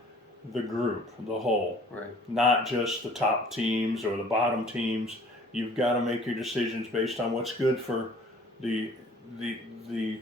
the group, the whole, right? Not just the top teams or the bottom teams. You've got to make your decisions based on what's good for the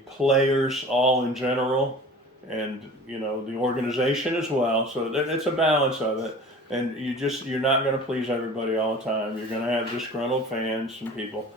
players all in general, and the organization as well. So it's a balance of it, and you're not going to please everybody all the time. You're going to have disgruntled fans and people.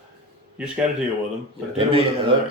You just got to deal with them.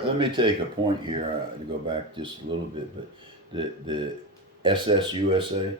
Let me take a point here to go back just a little bit, but the SSUSA,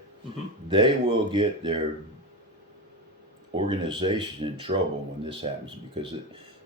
they will get their organization in trouble when this happens because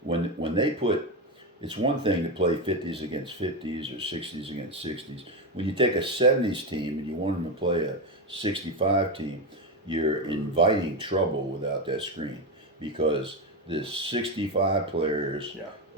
when they put, it's one thing to play 50s against 50s or 60s against 60s. When you take a 70s team and you want them to play a 65 team, you're inviting trouble without that screen because the 65 players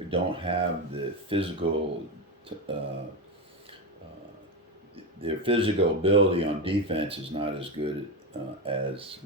don't have the physical, their physical ability on defense is not as good as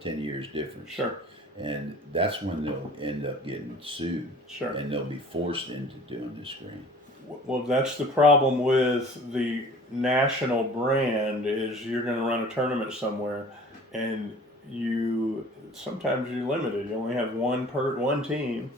10 years difference. Sure. And that's when they'll end up getting sued. Sure. And they'll be forced into doing the screen. Well, that's the problem with the national brand is you're going to run a tournament somewhere, and sometimes you're limited. You only have one team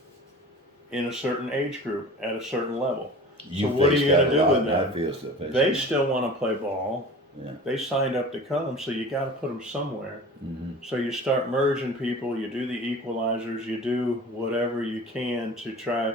in a certain age group at a certain level. So what are you going to do with that? They still want to play ball. Yeah. They signed up to come, so you got to put them somewhere. Mm-hmm. So you start merging people. You do the equalizers. You do whatever you can to try.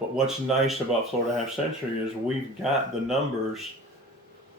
But what's nice about Florida Half Century is we've got the numbers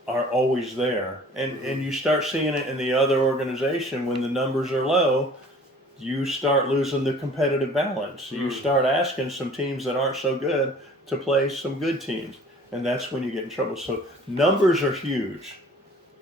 are always there. And you start seeing it in the other organization when the numbers are low, you start losing the competitive balance. You start asking some teams that aren't so good to play some good teams. And that's when you get in trouble. So numbers are huge.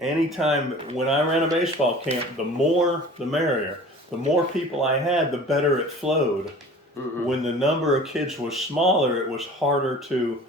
Anytime when I ran a baseball camp, the more the merrier. The more people I had, the better it flowed. When the number of kids was smaller, it was harder to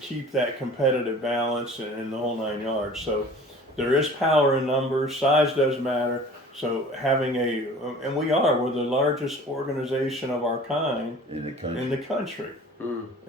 keep that competitive balance and the whole 9 yards. So there is power in numbers. Size does matter. So having and we're the largest organization of our kind in the country.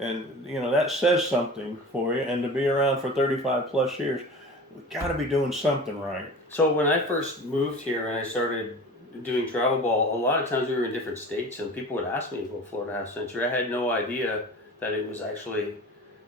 And that says something for you. And to be around for 35 plus years, we got to be doing something right. So when I first moved here and I started doing travel ball, a lot of times we were in different states, and people would ask me about Florida Half Century. I had no idea that it was actually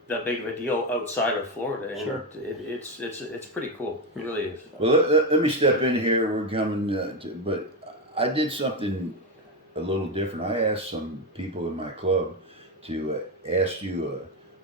that big of a deal outside of Florida. And Sure. it's pretty cool. It really is. Well, let me step in here. We're coming but I did something a little different. I asked some people in my club to ask you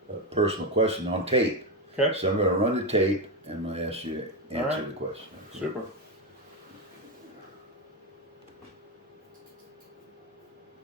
a personal question on tape. Okay. So I'm going to run the tape and I'm going to ask you to answer right. the question. Super.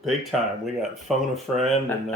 Big time. We got phone a friend and.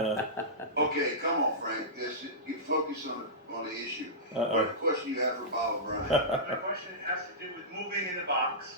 Okay, come on, Frank. Let's get focused on the issue. Uh-oh. What question you have for Bob O'Brien? My question has to do with moving in the box.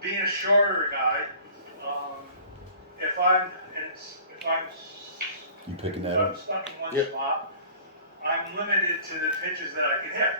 Being a shorter guy, if I'm You picking that up? stuck in one Yep. spot, I'm limited to the pitches that I can hit.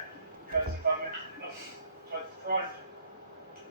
Because if I'm in the front,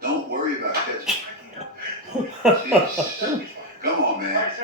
Don't worry about catching. I can't. Jeez. Come on, All man. right, so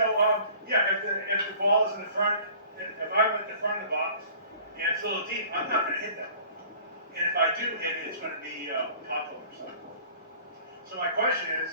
if the ball is in the front, if I'm at the front of the box and it's a little deep, I'm not going to hit that ball. And if I do hit it, it's going to be popular. So my question is,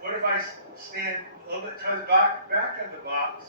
what if I stand a little bit to the back of the box?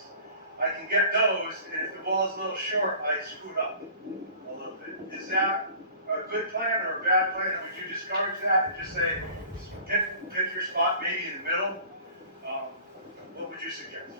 I can get those, and if the ball is a little short, I scoot up a little bit. Is that a good plan or a bad plan, or would you discourage that and just say, pick your spot maybe in the middle? What would you suggest?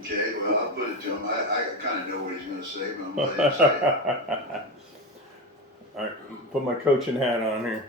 Okay, well, I'll put it to him. I kind of know what he's going to say, but I'm going to let him say it. All right, put my coaching hat on here.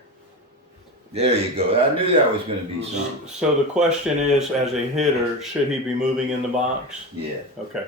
There you go. I knew that was going to be something. So the question is, as a hitter, should he be moving in the box? Yeah. Okay.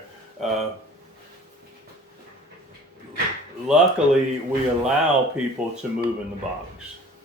Luckily, we allow people to move in the box.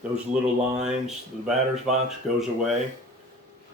Those little lines, the batter's box goes away,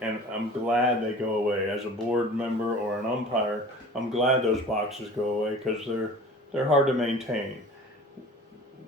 and I'm glad they go away. As a board member or an umpire, I'm glad those boxes go away because they're hard to maintain.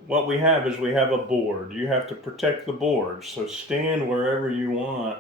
What we have is we have a board. You have to protect the board, so stand wherever you want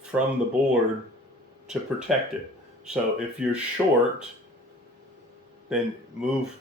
from the board to protect it. So if you're short, then move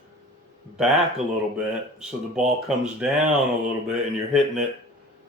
back a little bit so the ball comes down a little bit and you're hitting it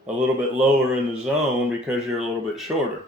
a little bit lower in the zone because you're a little bit shorter.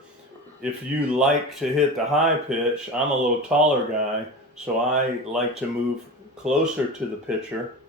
If you like to hit the high pitch, I'm a little taller guy, so I like to move closer to the pitcher,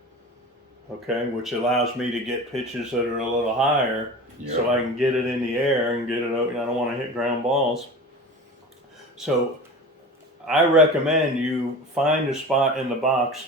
okay, which allows me to get pitches that are a little higher so I can get it in the air and get it out. I don't want to hit ground balls. So I recommend you find a spot in the box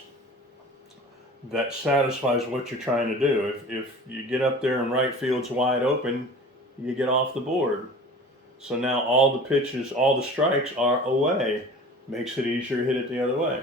that satisfies what you're trying to do. If you get up there and right field's wide open, you get off the board. So now all the pitches, all the strikes are away. Makes it easier to hit it the other way.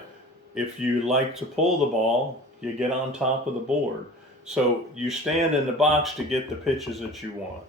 If you like to pull the ball, you get on top of the board. So you stand in the box to get the pitches that you want.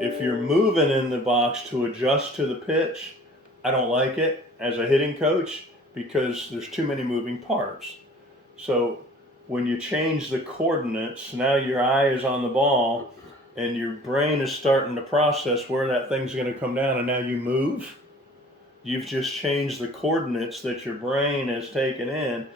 If you're moving in the box to adjust to the pitch, I don't like it as a hitting coach because there's too many moving parts. So when you change the coordinates, now your eye is on the ball and your brain is starting to process where that thing's going to come down, and now you move. You've just changed the coordinates that your brain has taken in,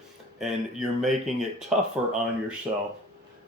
and you're making it tougher on yourself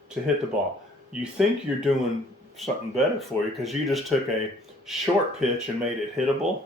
to hit the ball. You think you're doing something better for you because you just took a short pitch and made it hittable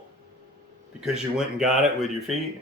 because you went and got it with your feet.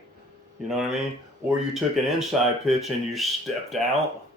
You know what I mean? Or you took an inside pitch and you stepped out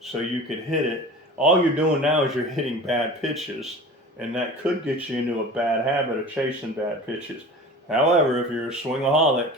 so you could hit it. All you're doing now is you're hitting bad pitches, and that could get you into a bad habit of chasing bad pitches. However, if you're a swingaholic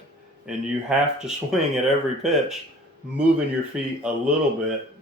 and you have to swing at every pitch, moving your feet a little bit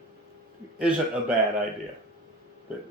isn't a bad idea. But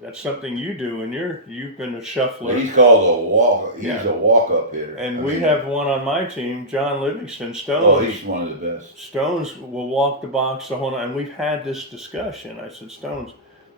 that's something you do, and you've been a shuffler. He's called a walk. He's a walk-up hitter. And we have one on my team, John Livingston, Stones. Oh, he's one of the best. Stones will walk the box the whole night, and we've had this discussion. I said, Stones,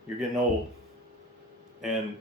you're getting old, and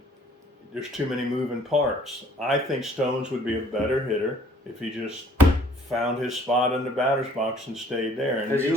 there's too many moving parts. I think Stones would be a better hitter if he just found his spot in the batter's box and stayed there. And Has he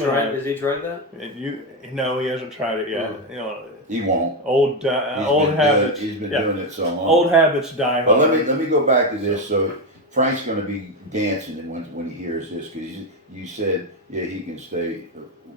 tried that? And no, he hasn't tried it yet. You know, he won't. Old habits. He's been doing it so long. Old habits die But hard. let me go back to this. So Frank's going to be dancing when he hears this because you said he can stay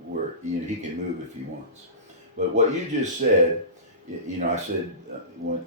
where he can move if he wants. But what you just said, I said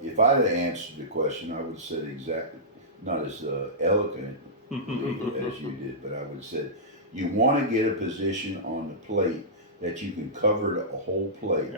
if I had answered the question, I would have said exactly, not as eloquent as you did, but I would have said you want to get a position on the plate that you can cover a whole plate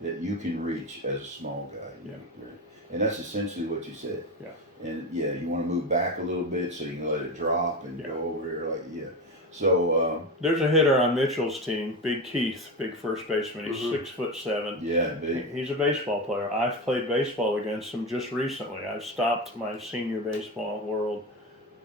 that you can reach as a small guy. Yeah. And that's essentially what you said. Yeah. And you want to move back a little bit so you can let it drop and go over here So there's a hitter on Mitchell's team, Big Keith, big first baseman. He's 6'7". Yeah, big. He's a baseball player. I've played baseball against him just recently. I've stopped my senior baseball world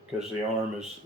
because the arm is.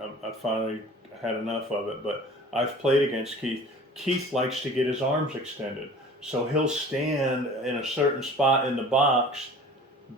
I finally had enough of it. But I've played against Keith. Keith likes to get his arms extended, so he'll stand in a certain spot in the box,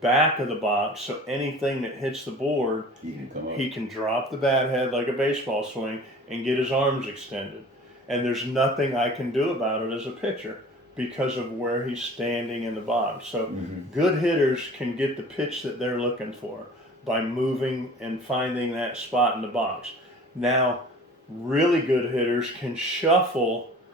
back of the box, so anything that hits the board, he can drop the bat head like a baseball swing and get his arms extended. And there's nothing I can do about it as a pitcher because of where he's standing in the box. So good hitters can get the pitch that they're looking for by moving and finding that spot in the box. Now, really good hitters can shuffle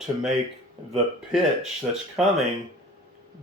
to make the pitch that's coming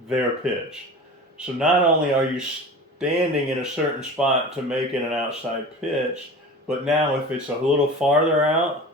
their pitch. So not only are you standing in a certain spot to make it an outside pitch, but now if it's a little farther out,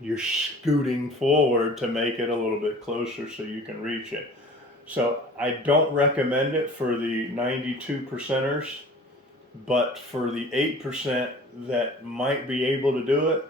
you're scooting forward to make it a little bit closer so you can reach it. So I don't recommend it for the 92 percenters, but for the 8% that might be able to do it,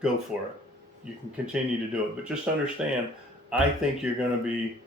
go for it. You can continue to do it. But just understand, I think you're going to be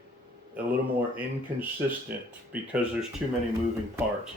a little more inconsistent because there's too many moving parts.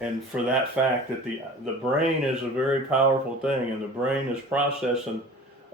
And for that fact that the brain is a very powerful thing, and the brain is processing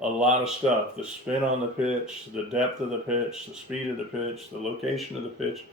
a lot of stuff. The spin on the pitch, the depth of the pitch, the speed of the pitch, the location of the pitch.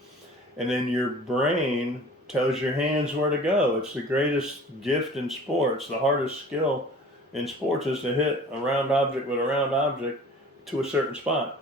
And then your brain tells your hands where to go. It's the greatest gift in sports. The hardest skill in sports is to hit a round object with a round object to a certain spot.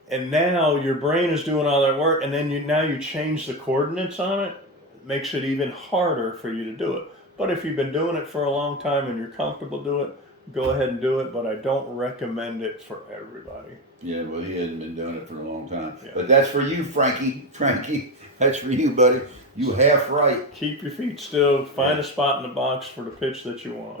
And now your brain is doing all that work, and then you change the coordinates on it. It makes it even harder for you to do it. But if you've been doing it for a long time and you're comfortable doing it, go ahead and do it, but I don't recommend it for everybody. Yeah, well, he hasn't been doing it for a long time. Yeah. But that's for you, Frankie. Frankie, that's for you, buddy. You half right. Keep your feet still. Find a spot in the box for the pitch that you want.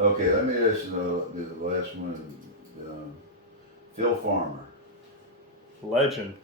Okay, let me ask the last one. Phil Farmer. Legend.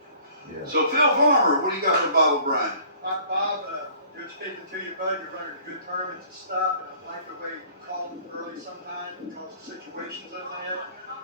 Yeah. So, Phil Farmer, what do you got for Bob O'Brien? Bob, good speaking to you, bud. You're running good tournaments and stuff, and I like the way you called them early sometimes because of situations that they have.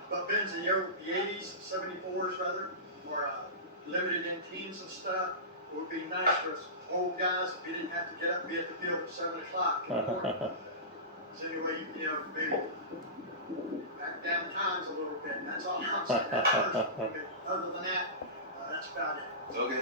But Ben's in the 80s, 74s rather, or limited in teams and stuff. It would be nice for us old guys if we didn't have to get up and be at the field at 7 o'clock in the morning. So anyway, maybe back down times a little bit. And that's all I'm saying. Other than that, that's about it. Okay,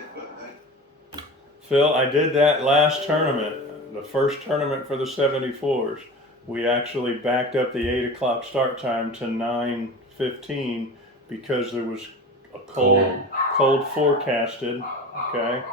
Phil, I did that last tournament, the first tournament for the 74s. We actually backed up the 8 o'clock start time to 9:15 because there was a cold forecasted. Okay,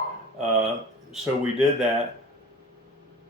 so we did that.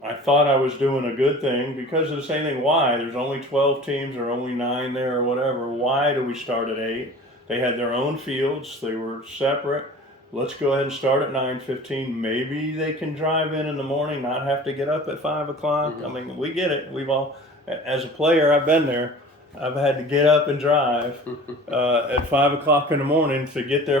I thought I was doing a good thing because of the same thing. Why? There's only 12 teams or only 9 there or whatever. Why do we start at 8? They had their own fields. They were separate. Let's go ahead and start at 9:15. Maybe they can drive in the morning, not have to get up at 5 o'clock. I mean, we get it. We've all, as a player, I've been there. I've had to get up and drive at 5 o'clock in the morning to get there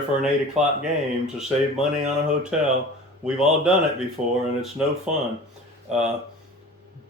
for an 8 o'clock game to save money on a hotel. We've all done it before, and it's no fun. But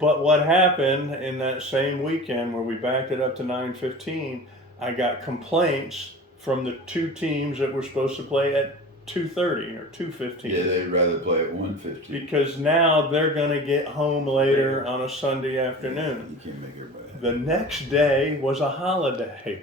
what happened in that same weekend where we backed it up to 9:15, I got complaints from the 2 teams that were supposed to play at 2:30 or 2:15. Yeah, they'd rather play at 1:15. Because now they're going to get home later on a Sunday afternoon. You can't make everybody happy. The next day was a holiday.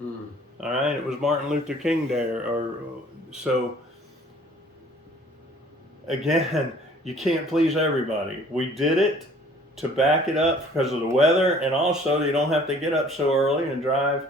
All right, it was Martin Luther King Day, so again, you can't please everybody. We did it to back it up because of the weather, and also you don't have to get up so early and drive,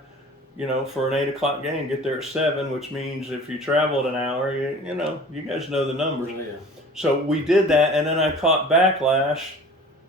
for an 8 o'clock game. Get there at 7, which means if you traveled an hour, you guys know the numbers. Yeah. So we did that, and then I caught backlash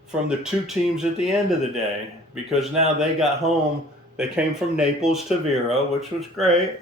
from the 2 teams at the end of the day because now they got home They came from Naples to Vero, which was great.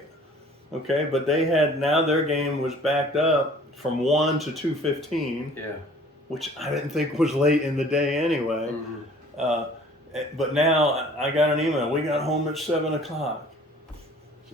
Okay, but now their game was backed up from 1 to 2:15. Yeah. Which I didn't think was late in the day anyway. Mm-hmm. But now I got an email. We got home at 7 o'clock.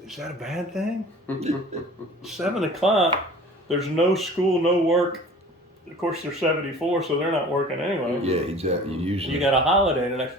Is that a bad thing? 7 o'clock. There's no school, no work. Of course, they're 74, so they're not working anyway. Yeah, exactly. Usually. You got a holiday the next.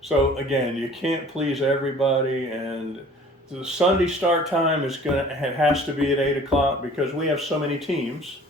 So again, you can't please everybody, and the Sunday start time has to be at 8 o'clock because we have so many teams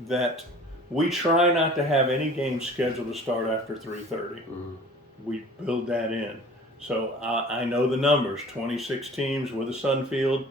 that we try not to have any games scheduled to start after 3:30. We build that in. So I know the numbers: 26 teams with a Sun Field,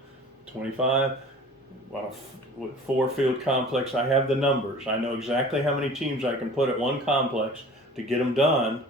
25. With 4-field complex, I have the numbers. I know exactly how many teams I can put at one complex to get them done,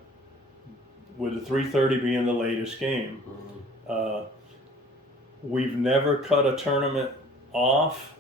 with the 3:30 being the latest game. We've never cut a tournament off,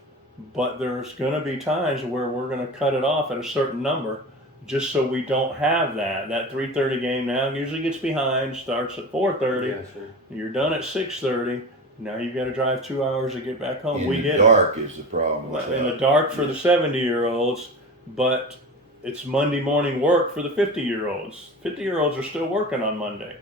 but there's going to be times where we're going to cut it off at a certain number, just so we don't have that. That 3:30 game now usually gets behind, starts at 4:30. Yeah, sure. You're done at 6:30. Now you've got to drive 2 hours to get back home. In the dark is the problem. In the dark for the 70-year-olds, but it's Monday morning work for the 50-year-olds. 50-year-olds are still working on Monday.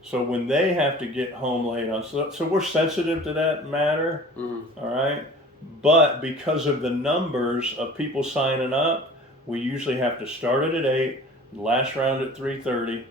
So when they have to get home late so we're sensitive to that matter, all right? But because of the numbers of people signing up, we usually have to start it at 8, last round at 3:30,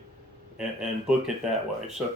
and book it that way. So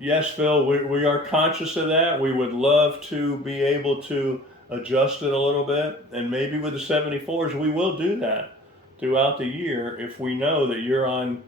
yes, Phil, we are conscious of that. We would love to be able to adjust it a little bit, and maybe with the 74s, we will do that throughout the year if we know that you're on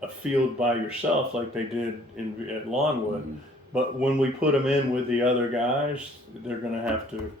a field by yourself like they did at Longwood. But when we put them in with the other guys, they're going to have to.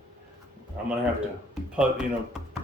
I'm going to have to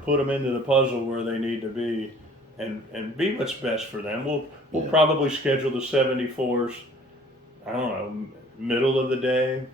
put them into the puzzle where they need to be, and be what's best for them. We'll probably schedule the 74s. I don't know, middle of the day.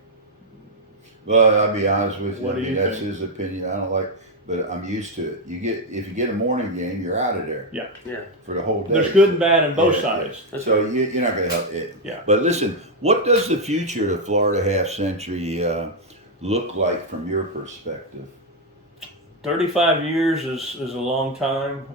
Well, I'll be honest with you. What do you that's think? his opinion. I don't like, but I'm used to it. If you get a morning game, you're out of there. Yeah. For the whole day. There's good and bad in both sides. Yeah. So you're not going to help it. Yeah. But listen, what does the future of Florida Half Century look like from your perspective? 35 years is a long time.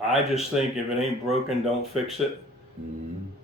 I just think if it ain't broken, don't fix it.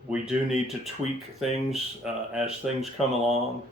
We do need to tweak things as things come along.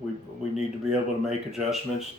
We need to be able to make adjustments,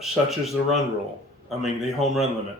such as the run rule. I mean, the home run limit.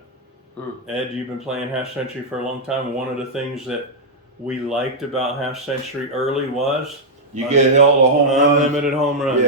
Ed, you've been playing Half Century for a long time. One of the things that we liked about Half Century early was you get all the home runs. Unlimited home runs.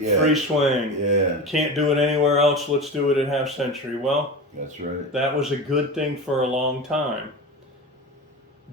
Yeah, free swing. Yeah. Can't do it anywhere else. Let's do it at Half Century. Well, that's right. That was a good thing for a long time.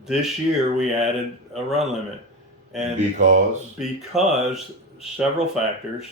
This year we added a run limit, and because several factors.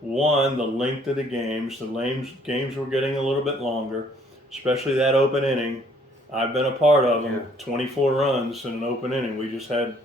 One, the length of the games. The games were getting a little bit longer, especially that open inning. I've been a part of them. 24 runs in an open inning. We just had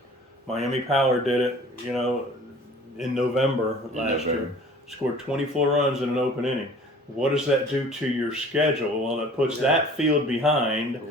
Miami Power did it, in November last year. Scored 24 runs in an open inning. What does that do to your schedule? Well, it puts that field behind,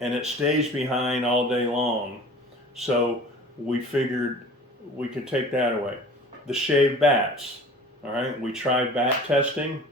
and it stays behind all day long. So we figured we could take that away. The shaved bats. All right, we tried bat testing.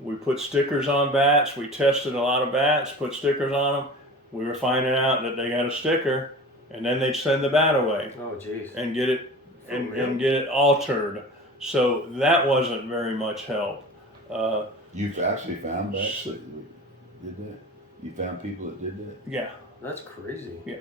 We put stickers on bats. We tested a lot of bats, put stickers on them. We were finding out that they got a sticker, and then they'd send the bat away. Oh, geez. And get it and get it altered. So that wasn't very much help. You've actually found bats that did that? You found people that did that? Yeah. That's crazy. Yeah.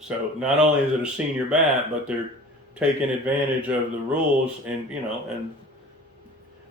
So not only is it a senior bat, but they're taking advantage of the rules, and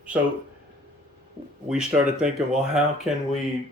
so we started thinking, well, how can we,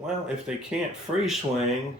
if they can't free swing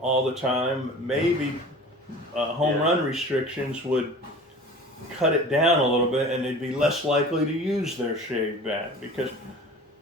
all the time, maybe home run restrictions would cut it down a little bit, and they'd be less likely to use their shaved bat, because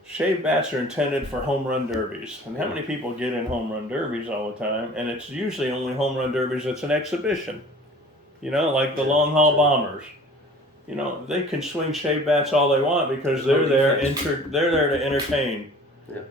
shaved bats are intended for home run derbies. And how many people get in home run derbies all the time? And it's usually only home run derbies that's an exhibition. Like the long haul bombers. They can swing shaved bats all they want because they're there to entertain,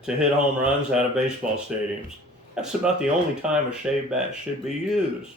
to hit home runs out of baseball stadiums. That's about the only time a shaved bat should be used.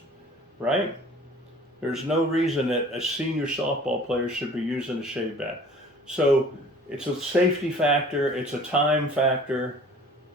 right? There's no reason that a senior softball player should be using a shave bat. So it's a safety factor, it's a time factor.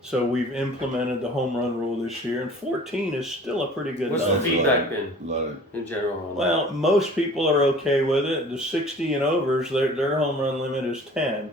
So we've implemented the home run rule this year, and 14 is still a pretty good What's the number. feedback been Love it. in general on Well, most people are okay with it. The 60 and overs, their home run limit is 10.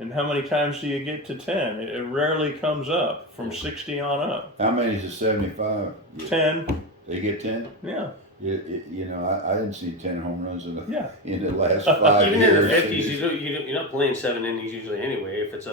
And how many times do you get to 10? It rarely comes up from 60 on up. How many is it? 75. 10, They get 10. yeah. You know, I didn't see 10 home runs in the Yeah. last 5 that? Even years. in the 50s, you're not playing 7 innings usually anyway if it's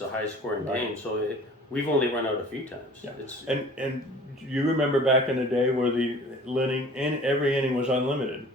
a high scoring Right. game. So we've only run out a few times. Yeah. It's, And you remember back in the day where every inning was unlimited.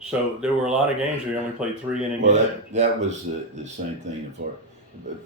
So there were a lot of games where we only played 3 inning Well, games. that was the same thing in Florida. But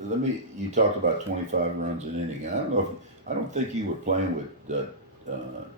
you talked about 25 runs an inning. I don't think you were playing with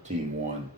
Team 1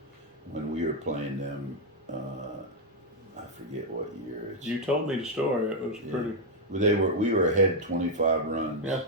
when we were playing them. I forget what year. You told me the story. It was pretty. We were ahead 25 runs. Yeah.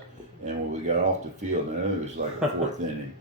And when we got off the field, and I know it was like a 4th inning,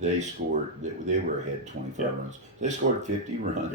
they scored. They were ahead 25 Yeah. runs. They scored 50 runs.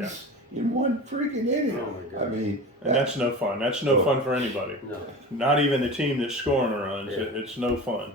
Yeah. In one freaking inning. Oh my God. I mean, And that's no fun. That's no fun for anybody. no. Not even the team that's scoring the runs. Yeah. It's no fun.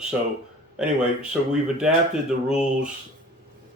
So anyway, so we've adapted the rules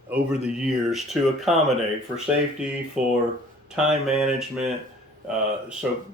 over the years to accommodate for safety, for time management. So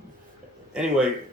anyway,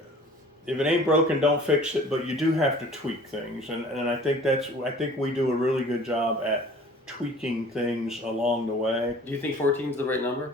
if it ain't broken, don't fix it. But you do have to tweak things, and I think we do a really good job at tweaking things along the way. Do you think 14 is the right number?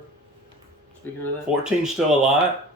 Speaking of that? 14's still a lot.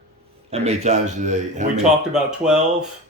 how many times do they? We talked about 12,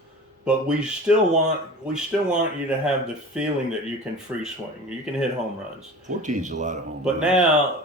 but we still want you to have the feeling that you can free swing. You can hit home runs. 14's a lot of home But runs. now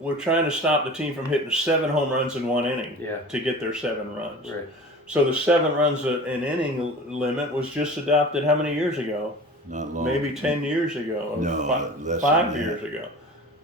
we're trying to stop the team from hitting 7 home runs in one inning Yeah. to get their 7 runs. Right. So the 7 runs an inning limit was just adopted how many years ago? Not long. Maybe 10 years ago, or No, less 5 than that. years ago.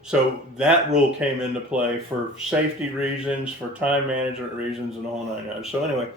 So that rule came into play for safety reasons, for time management reasons, and the whole 9 yards. So anyway,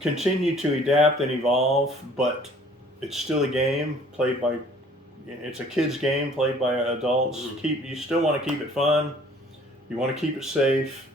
continue to adapt and evolve, but it's still a game played by. It's a kids' game played by adults. You still want to keep it fun. You want to keep it safe.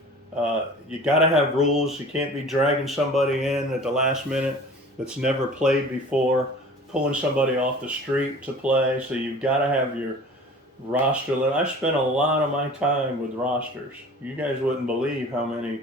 You got to have rules. You can't be dragging somebody in at the last minute that's never played before, pulling somebody off the street to play. So you've got to have your roster. I spent a lot of my time with rosters. You guys wouldn't believe how many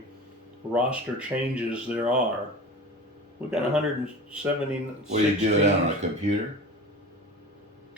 roster changes there are. We've got 176 What do you do that on a teams. computer?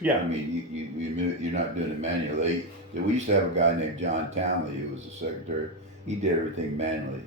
I Yeah. mean, you're not doing it manually. We used to have a guy named John Townley who was the secretary. He did everything manually.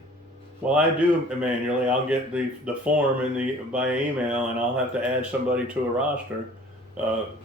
Well, I do manually. I'll get the form by email, and I'll have to add somebody to a roster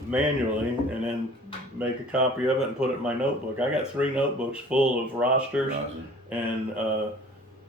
manually, and then make a copy of it and put it in my notebook. I got 3 notebooks full of rosters Roger. and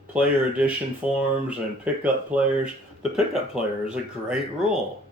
player addition forms and pickup players. The pickup player is a great rule.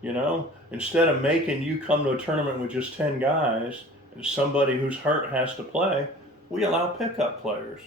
You know, instead of making you come to a tournament with just 10 guys and somebody who's hurt has to play, we allow pickup players.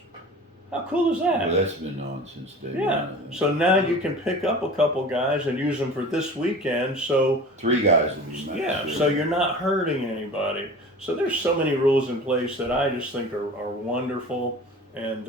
How cool is that? Well, that's been on since day Yeah. one. So now you can pick up a couple guys and use them for this weekend. So 3 guys would be nice. yeah, so you're not hurting anybody. So there's so many rules in place that I just think are wonderful, and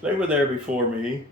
they were there before me.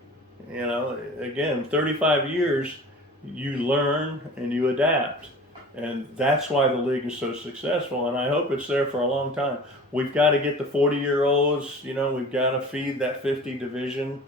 You know, again, 35 years, you learn and you adapt, and that's why the league is so successful. And I hope it's there for a long time. We've got to get the 40-year-olds. You know, we've got to feed that 50 division.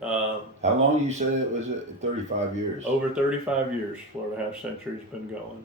How long you said it was? 35 years. Over 35 years, Florida Half Century's been going.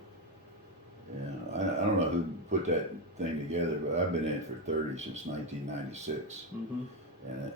Yeah, I don't know who put that thing together, but I've been in it for 30 since 1996, Mm-hmm.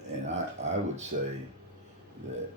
and I would say that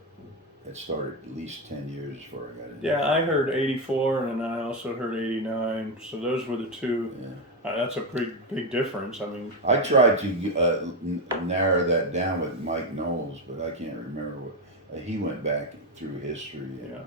it started at least 10 years before I got in. Yeah, I heard 84, and I also heard 89. So those were the two. Yeah. That's a pretty big difference. I mean, I tried to narrow that down with Mike Knowles, but I can't remember what he went back through history. And yeah.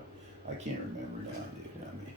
I can't remember now, dude. I mean,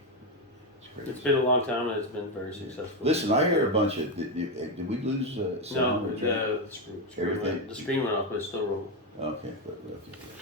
it's crazy. It's been a long time and it's been very successful. Listen, I hear a bunch of. Did we lose No, sound? or track? the screen Everything- went off, but it's still rolling. Okay.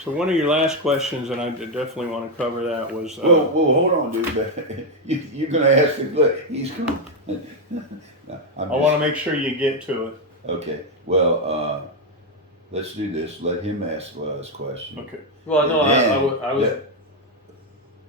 So one of your last questions, and I definitely want to cover that, was Well, hold on, dude. You're going to ask him. He's going to. I want to make sure you get to it. Okay. Well, let's do this. Let him ask the last question. Okay. Well, no, I was.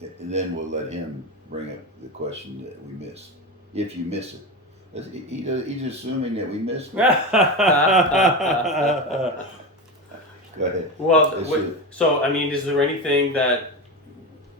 And then we'll let him bring up the question that we missed, if you miss it. He's assuming that we missed it. Go ahead. Well, so I mean, is there anything that?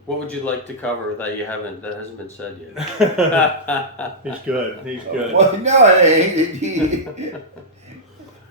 What would you like to cover that hasn't been said yet? He's good. He's good. Well, no, it ain't.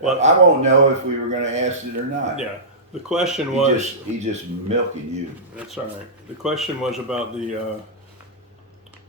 Well, I won't know if we were going to ask it or not. Yeah. The question was. He's just milking you. That's all right. The question was about the.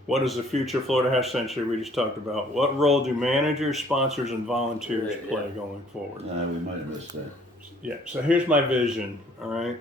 What is the future Florida Half Century we just talked about? What role do managers, sponsors, and volunteers play going forward? We might have missed that. Yeah, so here's my vision, all right?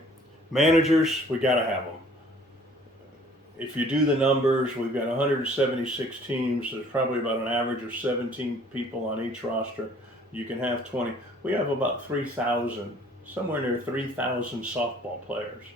Managers, we got to have them. If you do the numbers, we've got 176 teams. There's probably about an average of 17 people on each roster. You can have 20. We have about 3,000, somewhere near 3,000 softball players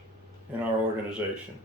in our organization.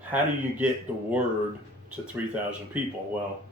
How do you get the word to 3,000 people? Well,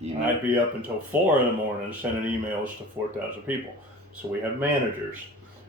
I'd be up until 4 in the morning sending emails to 4,000 people. So we have managers.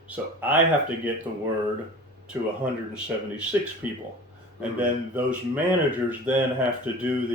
So I have to get the word to 176 people. And then those managers then have to do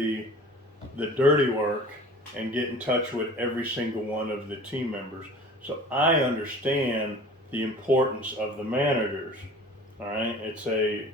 the dirty work and get in touch with every single one of the team members. So I understand the importance of the managers. All right, it's a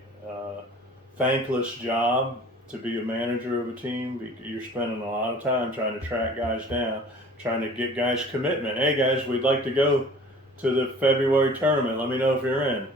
thankless job to be a manager of a team. You're spending a lot of time trying to track guys down, trying to get guys commitment. Hey guys, we'd like to go to the February tournament. Let me know if you're in.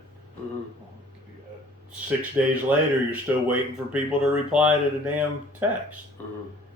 6 days later, you're still waiting for people to reply to the damn text.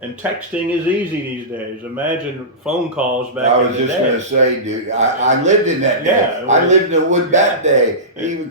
And texting is easy these days. Imagine phone calls back in the day. I was just going to say, dude, I lived in that day. I lived in Wood that day. Even,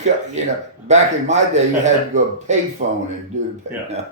back in my day, you had to go payphone and do it. Yeah.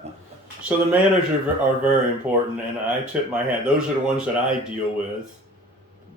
So the managers are very important, and I tip my hat. Those are the ones that I deal with,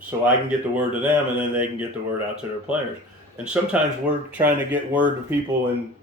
so I can get the word to them, and then they can get the word out to their players. And sometimes we're trying to get word to people in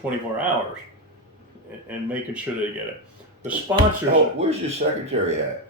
24 hours, and making sure they get it. The sponsors. Oh, where's your secretary at?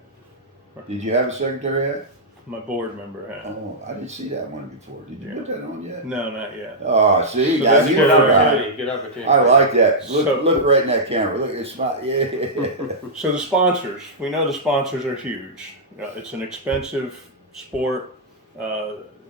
Did you have a secretary at? My board member had. Oh, I didn't see that one before. Did you put that on yet? No, not yet. Oh, see, so that's good opportunity. Good opportunity. I like that. Look right in that camera. Look, it's not. Yeah. So the sponsors. We know the sponsors are huge. It's an expensive sport.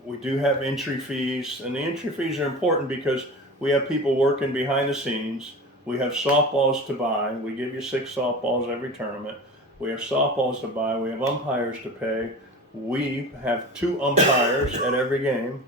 We do have entry fees, and the entry fees are important because we have people working behind the scenes. We have softballs to buy. We give you 6 softballs every tournament. We have softballs to buy. We have umpires to pay. We have 2 umpires at every game,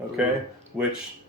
okay? Which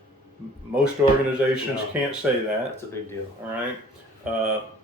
most organizations can't say that. That's a big deal. All right?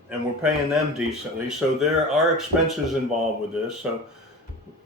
And we're paying them decently. So there are expenses involved with this. So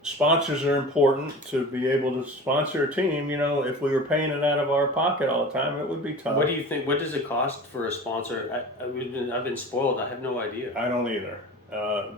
sponsors are important to be able to sponsor a team. If we were paying it out of our pocket all the time, it would be tough. What do you think? What does it cost for a sponsor? I've been spoiled. I have no idea. I don't either.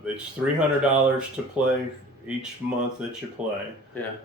It's $300 to play each month that you play. Yeah.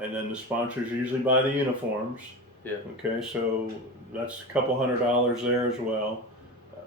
And then the sponsors usually buy the uniforms. Yeah. Okay, so that's a couple $100 there as well.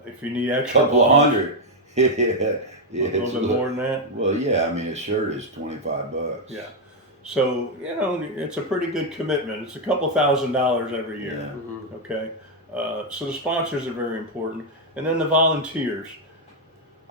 If you need extra. Couple of $100. Yeah, a little bit more than that. Well, yeah. I mean, a shirt is $25. Yeah. So it's a pretty good commitment. It's a couple $1,000s every year. Yeah. Okay. So the sponsors are very important, and then the volunteers.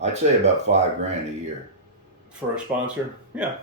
I'd say about $5,000 a year for a sponsor. Yeah.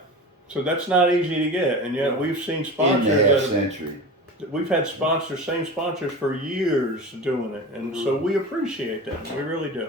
So that's not easy to get, and yet we've seen sponsors in the half century. We've had same sponsors for years doing it, and so we appreciate that. We really do.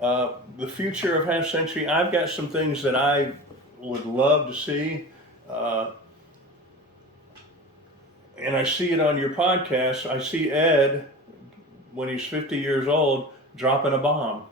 The future of Half Century, I've got some things that I would love to see, and I see it on your podcast. I see Ed, when he's 50 years old, dropping a bomb.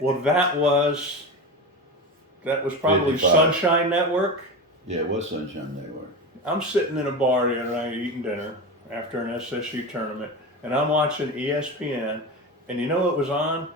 Well, that was probably 55. Sunshine Network. Yeah, it was Sunshine Network. I'm sitting in a bar the other night eating dinner after an SSU tournament, and I'm watching ESPN, and you know what was on?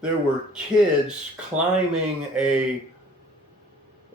There were kids climbing a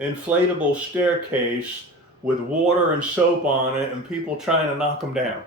inflatable staircase with water and soap on it, and people trying to knock them down.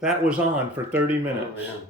that was on for 30 minutes. Oh,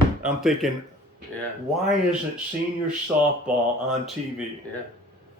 man. I'm thinking, Yeah. why isn't senior softball on TV? Yeah.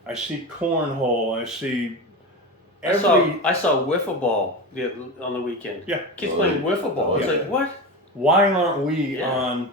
I see cornhole. I see I saw wiffle ball on the weekend. Yeah. Kids playing wiffle ball. It's yeah. like, what? Why aren't we Yeah. on?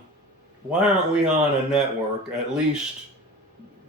Why aren't we on a network at least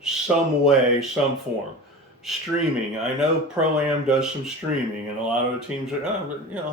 some way, some form? Streaming. I know Pro-Am does some streaming, and a lot of the teams are,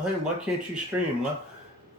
hey, why can't you stream? Well,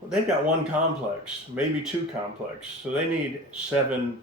they've got one complex, maybe two complex, so they need 7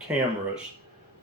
cameras.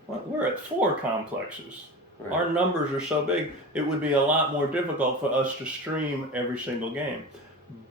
Well, we're at 4 complexes. Right. Our numbers are so big, it would be a lot more difficult for us to stream every single game.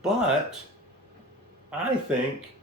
But I think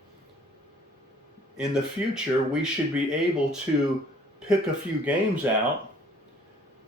in the future, we should be able to pick a few games out,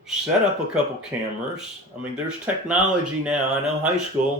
set up a couple cameras. I mean, there's technology now. I know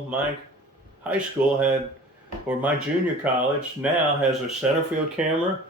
my high school had, or my junior college now has a center field camera,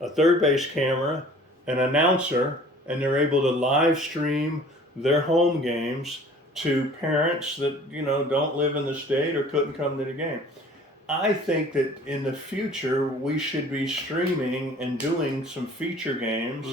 a third base camera, an announcer, and they're able to live stream their home games to parents that, don't live in the state or couldn't come to the game. I think that in the future we should be streaming and doing some feature games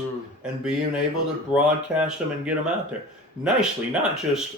and being able to broadcast them and get them out there nicely. Not just,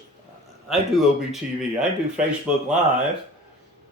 I do OBTV, I do Facebook Live,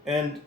and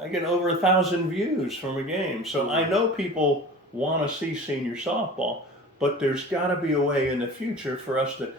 I get over 1,000 views from a game. So I know people want to see senior softball, but there's got to be a way in the future for us to.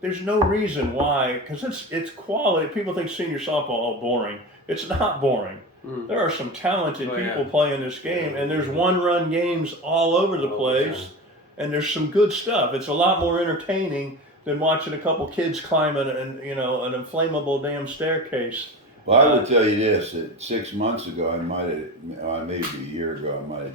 There's no reason why, because it's quality. People think senior softball boring. It's not boring. There are some talented people playing this game, and there's one-run games all over the place, and there's some good stuff. It's a lot more entertaining than watching a couple kids climbing an inflatable damn staircase. Well, I would tell you this, that 6 months ago, maybe a year ago, I might have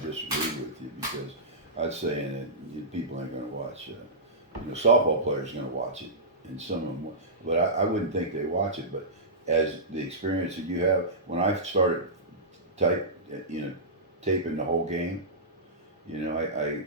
disagreed with you, because I'd say that people ain't going to watch softball players are going to watch it, and some of them, but I wouldn't think they watch it. But as the experience that you have, when I started taping the whole game, I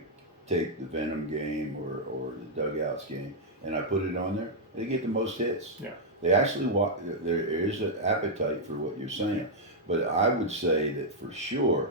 take the Venom game or the Dugouts game, and I put it on there. They get the most hits. Yeah. They actually there is an appetite for what you're saying, but I would say that for sure,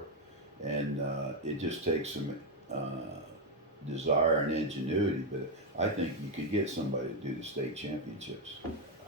and it just takes some desire and ingenuity, but I think you could get somebody to do the state championships.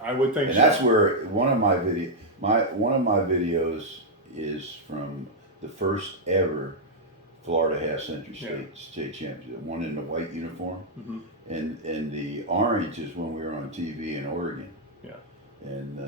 I would think and so. That's where one of my videos is from the first ever Florida Half Century State Championship. One in the white uniform, and the orange is when we were on TV in Oregon. Yeah. And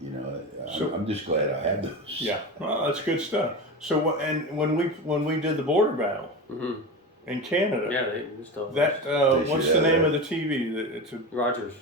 I'm just glad I had those. Yeah, well, that's good stuff. So when we did the border battle in Canada, they still what's the name of the TV? It's Rogers.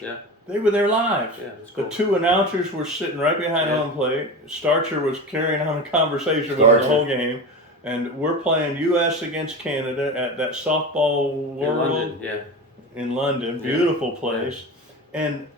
Yeah. They were there live. Yeah, that's cool. The 2 announcers were sitting right behind home plate. Starcher was carrying on a conversation about the whole game. And we're playing U.S. against Canada at that softball world in London. Beautiful place. Yeah. And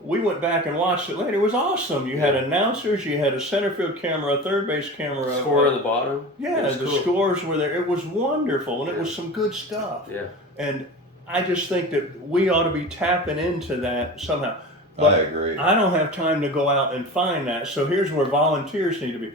we went back and watched it later. It was awesome. You had announcers, you had a center field camera, a third base camera. Score on the bottom. Yeah, the scores were there. It was wonderful, and it was some good stuff. Yeah. And I just think that we ought to be tapping into that somehow. But I agree. I don't have time to go out and find that. So here's where volunteers need to be.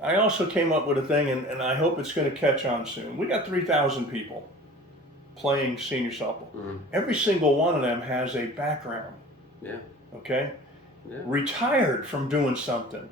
I also came up with a thing, and I hope it's going to catch on soon. We got 3,000 people playing senior softball. Every single one of them has a background. Yeah. Okay? Yeah. Retired from doing something.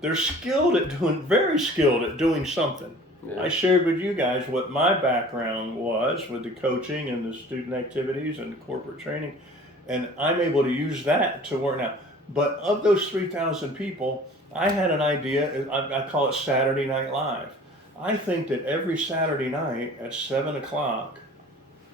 They're very skilled at doing something. Yeah. I shared with you guys what my background was with the coaching and the student activities and the corporate training, and I'm able to use that to work now. But of those 3,000 people, I had an idea. I call it Saturday Night Live. I think that every Saturday night at 7 o'clock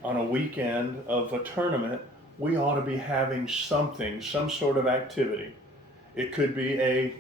on a weekend of a tournament, we ought to be having some sort of activity. It could be a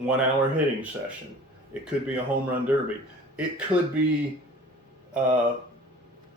1-hour hitting session. It could be a home run derby. It could be a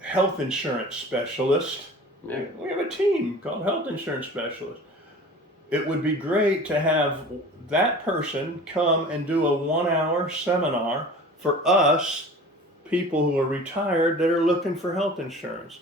health insurance specialist. Yeah. We have a team called Health Insurance Specialist. It would be great to have that person come and do a 1-hour seminar for us, people who are retired that are looking for health insurance.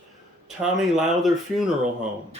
Tommy Lowther Funeral Home.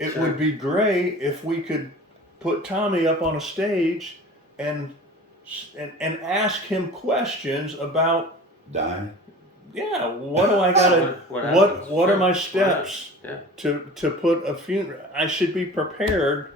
It would be great if we could put Tommy up on a stage and ask him questions about, Dying. yeah, what do I gotta, what are my steps to put a funeral? I should be prepared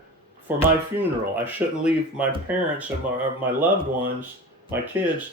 for my funeral. I shouldn't leave my parents and my loved ones, my kids,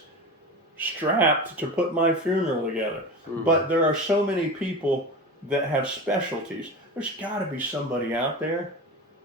strapped to put my funeral together. But there are so many people that have specialties. There's got to be somebody out there,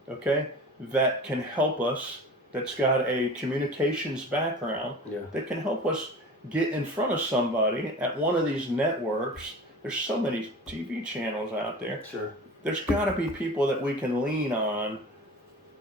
okay, that can help us, that's got a communications background, that can help us get in front of somebody at one of these networks. There's so many TV channels out there. Sure. There's got to be people that we can lean on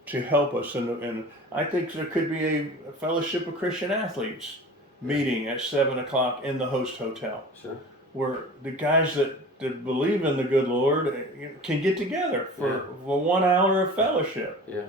to help us. And I think there could be a Fellowship of Christian Athletes meeting at 7 o'clock in the host hotel. Sure. Where the guys that believe in the good Lord can get together for 1 hour of fellowship. Yeah.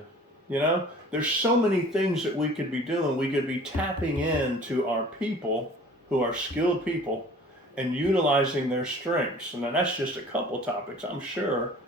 You know, there's so many things that we could be doing. We could be tapping into our people who are skilled people and utilizing their strengths. And then that's just a couple topics. I'm sure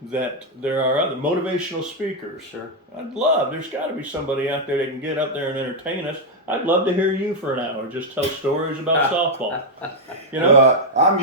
that there are other motivational speakers. Sure. There's got to be somebody out there that can get up there and entertain us. I'd love to hear you for an hour, just tell stories about softball. You know? I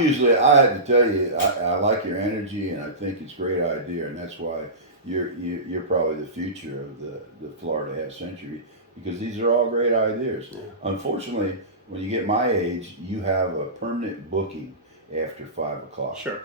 had to tell you, I like your energy, and I think it's a great idea, and that's why you're probably the future of the Florida half century, because these are all great ideas. Yeah. Unfortunately, when you get my age, you have a permanent booking after 5 o'clock. Sure.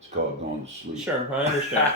It's called going to sleep. Sure, I understand.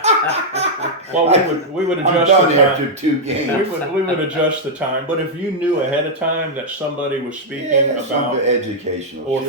Well, we would adjust I'm done the time. after 2 games. We would adjust the time, but if you knew ahead of time that somebody was speaking about something educational or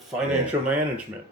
financial management,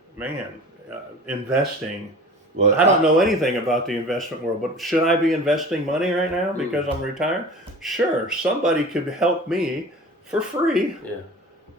investing. Well, I don't know anything about the investment world, but should I be investing money right now because I'm retired? Sure, somebody could help me for free. Yeah.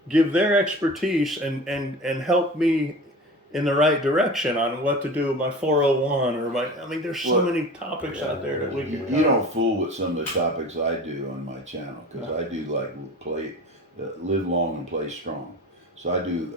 Give their expertise and help me in the right direction on what to do with my 401 or there's so many topics out there that we can you don't fool with some of the topics I do on my channel, because I do live long and play strong. So I do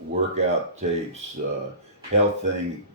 workout tapes, health thing,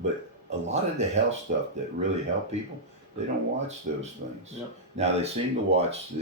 but a lot of the health stuff that really help people, they don't watch those things. Yep. Now they seem to watch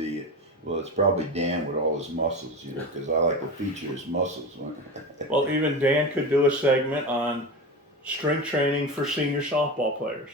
it's probably Dan with all his muscles, because I like to feature his muscles. Well, even Dan could do a segment on strength training for senior softball players,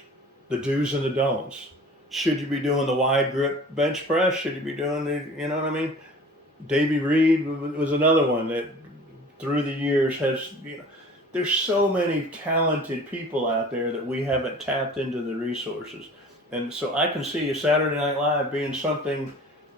the do's and the don'ts. Should you be doing the wide grip bench press? Should you be doing you know what I mean? Davey Reed was another one that through the years has, there's so many talented people out there that we haven't tapped into the resources. And so I can see a Saturday Night Live being something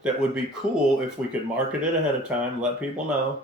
that would be cool if we could market it ahead of time, let people know,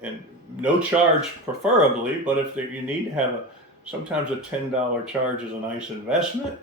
and no charge preferably, but if you need to have sometimes a $10 charge is a nice investment,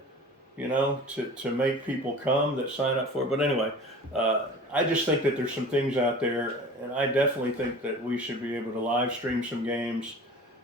to make people come that sign up for it. But anyway, I just think that there's some things out there, and I definitely think that we should be able to live stream some games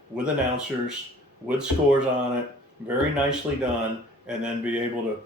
with announcers, with scores on it, very nicely done, and then be able to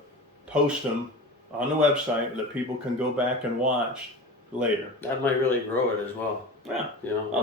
post them on the website that people can go back and watch later. That might really grow it as well. Yeah.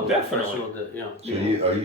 Definitely.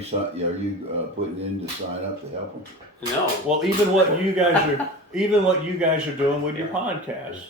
So are you putting in to sign up to help them? No. Well, even what you guys are doing with your podcast,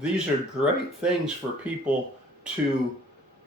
these are great things for people to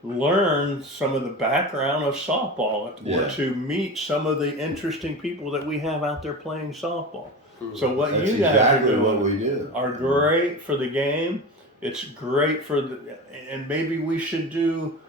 learn some of the background of softball or to meet some of the interesting people that we have out there playing softball. So what That's you guys exactly are doing what we do. are great for the game. It's great and maybe we should do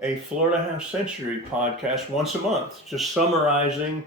a Florida Half Century podcast once a month, just summarizing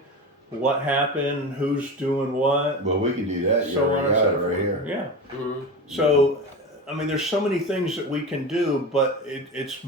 what happened, who's doing what. Well, we can do that. So on and so forth. Right here. Yeah. Mm-hmm. So, there's so many things that we can do, but it's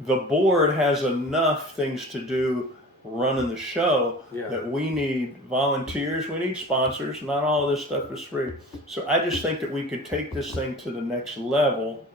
the board has enough things to do running the show that we need volunteers, we need sponsors. Not all of this stuff is free. So I just think that we could take this thing to the next level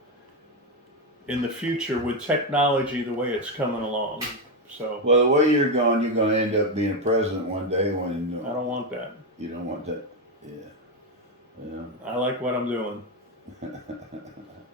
in the future with technology the way it's coming along. So the way you're going to end up being a president one day when I don't want that. You don't want that. Yeah. I like what I'm doing.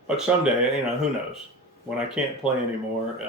But someday, who knows? When I can't play anymore,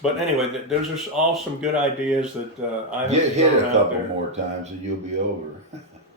But anyway, those are all some good ideas that I have Get hit thrown a out couple there. more times and you'll be over.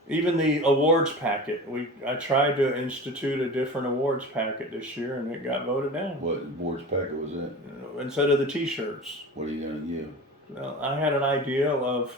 Even the awards packet, I tried to institute a different awards packet this year, and it got voted down. What boards packet was it? Instead of the T-shirts. What are you gonna give? Well, I had an idea of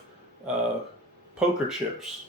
poker chips,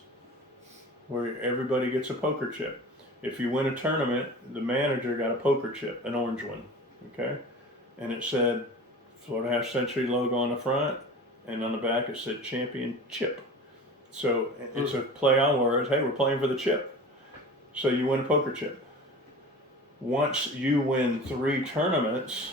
where everybody gets a poker chip. If you win a tournament, the manager got a poker chip, an orange one, okay? And it said Florida Half Century logo on the front, and on the back it said Champion Chip. So it's a play on words. Hey, we're playing for the chip. So you win a poker chip. Once you win 3 tournaments,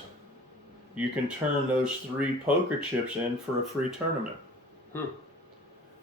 you can turn those 3 poker chips in for a free tournament.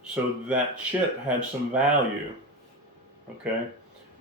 So that chip had some value, okay?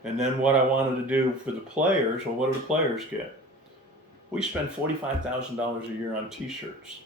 And then what I wanted to do for the players, well, what do the players get? We spend $45,000 a year on T-shirts.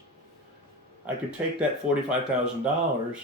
I could take that $45,000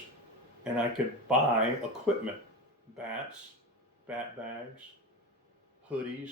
and I could buy equipment, bats, bat bags, hoodies,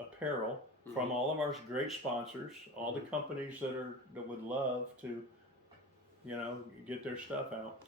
apparel from all of our great sponsors, all the companies that would love to, get their stuff out.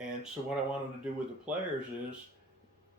And so what I wanted to do with the players is,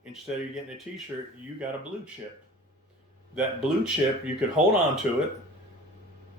instead of you getting a T-shirt, you got a blue chip. That blue chip, you could hold on to it.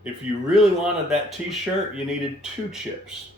If you really wanted that T-shirt, you needed 2 chips.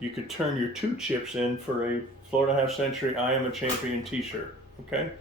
You could turn your 2 chips in for a Florida Half Century I Am a Champion T-shirt, okay?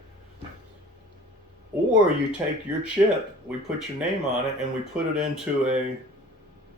Or you take your chip, we put your name on it, and we put it into a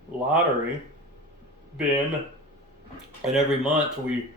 lottery bin, and every month we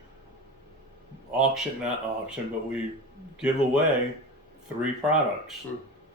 we give away 3 products,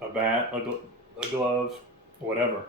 a bat, a glove, whatever.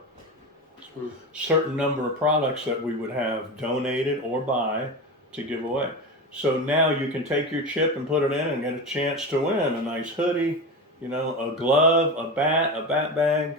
Certain number of products that we would have donated or buy to give away. So now you can take your chip and put it in and get a chance to win a nice hoodie, a glove, a bat bag,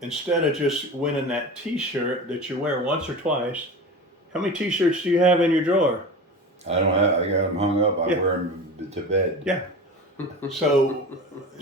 instead of just winning that T-shirt that you wear once or twice. How many T-shirts do you have in your drawer? I got them hung up. I wear them to bed. Yeah. So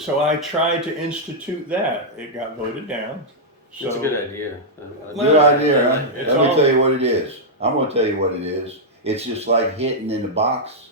I tried to institute that. It got voted down. So, It's a good idea. Good idea, huh? It's Let me tell you what it is. I'm going to tell you what it is. It's just like hitting in the box.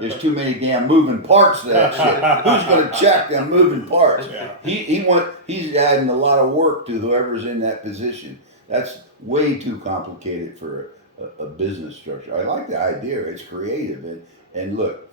There's too many damn moving parts to that shit. Who's going to check them moving parts? Yeah. He's adding a lot of work to whoever's in that position. That's way too complicated for a business structure. I like the idea. It's creative. And look,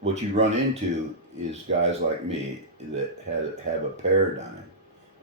what you run into is guys like me that have a paradigm.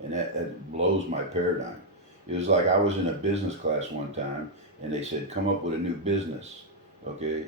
And that blows my paradigm. It was like I was in a business class one time, and they said, come up with a new business, okay?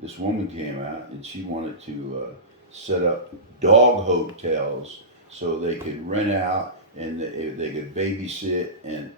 This woman came out, and she wanted to set up dog hotels so they could rent out and they could babysit. And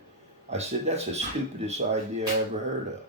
I said, that's the stupidest idea I ever heard of.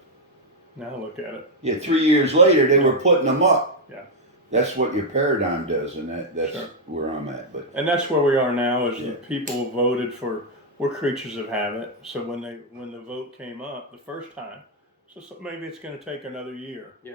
Now look at it. Yeah, 3 years later, they were putting them up. Yeah. That's what your paradigm does, and that's Sure. where I'm at. And that's where we are now. Is the people voted for? We're creatures of habit. So when the vote came up the first time, so maybe it's going to take another year. Yeah.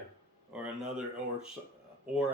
Or I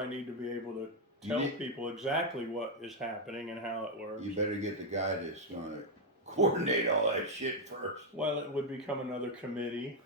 need to be able to tell people exactly what is happening and how it works. You better get the guy that's going to coordinate all that shit first. Well, it would become another committee.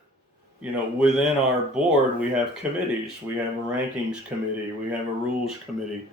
Within our board, we have committees. We have a rankings committee. We have a rules committee.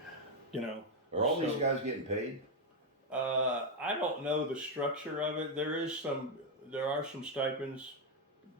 Are all these guys getting paid? I don't know the structure of it. There are some stipends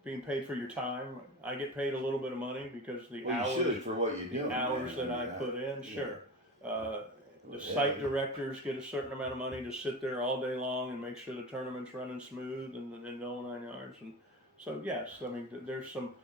being paid for your time. I get paid a little bit of money because You should for what you do. hours that I put in. Sure. The site directors get a certain amount of money to sit there all day long and make sure the tournament's running smooth and the whole 9 yards. And so yes, I mean there's some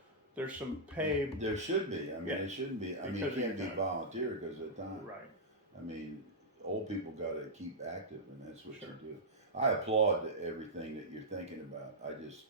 pay. There should be. I mean, it shouldn't be. I mean, it can't be time. volunteer because of time. Right. I mean, old people got to keep active, and that's what you do. I applaud everything that you're thinking about. I just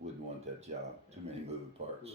wouldn't want that job. Too many moving parts.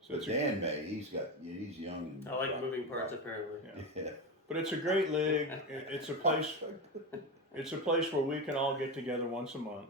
So But Dan May, he's young. And I like moving parts apparently. Yeah. But it's a great league. It's a place. It's a place where we can all get together once a month.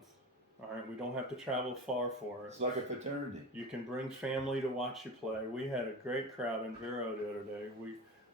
All right, we don't have to travel far for it. It's like a fraternity. You can bring family to watch you play. We had a great crowd in Vero the other day.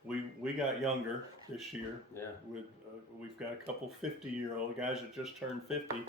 we got younger this year. Yeah. We've got a couple 50-year-old guys that just turned 50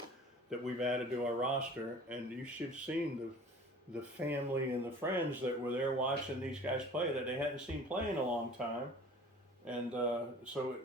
that we've added to our roster, and you should have seen the family and the friends that were there watching these guys play that they hadn't seen play in a long time, and so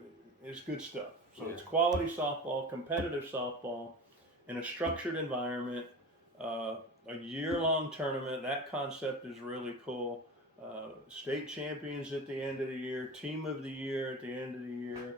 it's good stuff. So it's quality softball, competitive softball, in a structured environment, a year-long tournament. That concept is really cool. State champions at the end of the year, team of the year at the end of the year.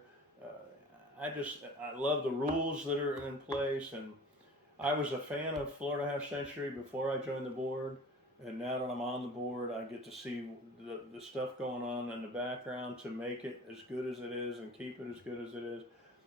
I love the rules that are in place, and I was a fan of Florida Half Century before I joined the board, and now that I'm on the board, I get to see the stuff going on in the background to make it as good as it is and keep it as good as it is.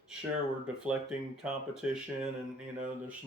Sure, we're deflecting competition, and there's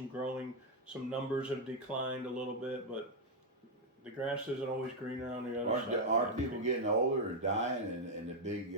some numbers have declined a little bit, but the grass isn't always greener on the other side. Aren't people getting older and dying, and the big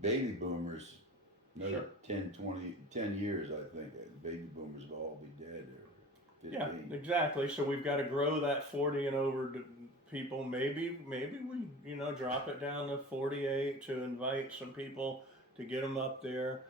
baby boomers, another 10 years, I think, the baby boomers will all be dead. Or 15. Yeah, exactly. So we've got to grow that 40 and over people. Maybe we, drop it down to 48 to invite some people to get them up there.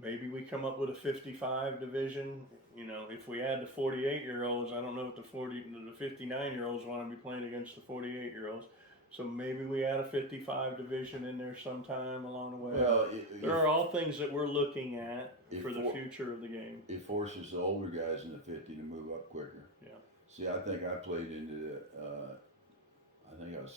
Maybe we come up with a 55 division. If we add the 48-year-olds, I don't know if the 59-year-olds want to be playing against the 48-year-olds. So maybe we add a 55 division in there sometime along the way. Well, there are all things that we're looking at for the future of the game. It forces the older guys in the 50 to move up quicker. Yeah. See, I think I played into I think I was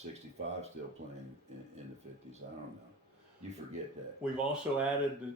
65 still playing in the 50s. I don't know. You forget that. We've also added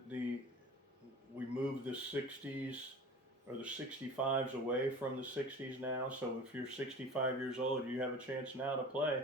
we moved the 60s or the 65s away from the 60s now. So if you're 65 years old, you have a chance now to play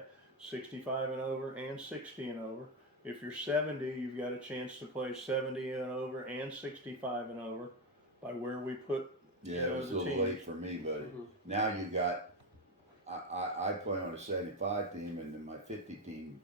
65 and over and 60 and over. If you're 70, you've got a chance to play 70 and over and 65 and over by where we put it was a little teams. late for me, but now you got I play on a 75 team, and then my 50 team,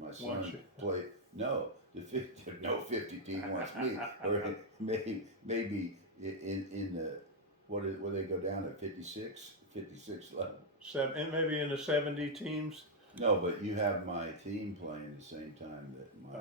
my son played. No, the 50 team wants me, or maybe in the what they go down to 56 level. And maybe in the 70 teams. No, but you have my team playing the same time that my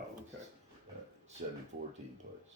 7-4 team plays.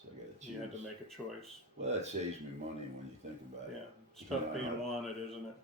So I got to choose. You had to make a choice. Well, that saves me money when you think about it. Yeah, it's tough being wanted, isn't it?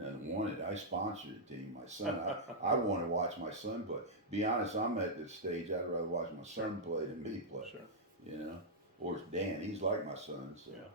And wanted. I sponsored the team. My son, I want to watch my son play. Be honest, I'm at this stage. I'd rather watch my son play than me play. Sure. Or Dan. He's like my son. So yeah.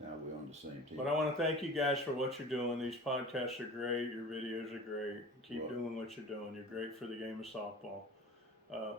Now we're on the same team. But I want to thank you guys for what you're doing. These podcasts are great. Your videos are great. Keep doing what you're doing. You're great for the game of softball.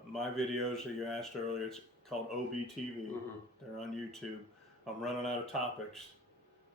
My videos that you asked earlier, it's called OBTV. Mm-hmm. They're on YouTube. I'm running out of topics.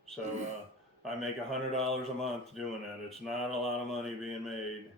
So I make $100 a month doing that. It's not a lot of money being made.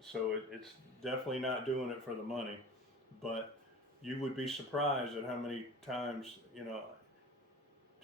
So it's definitely not doing it for the money. But you would be surprised at how many times,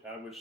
I was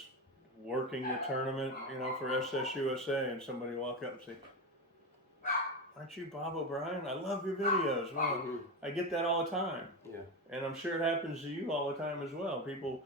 working the tournament, for SSUSA, and somebody walk up and say, "Aren't you Bob O'Brien? I love your videos." Well, I get that all the time. Yeah. And I'm sure it happens to you all the time as well. People,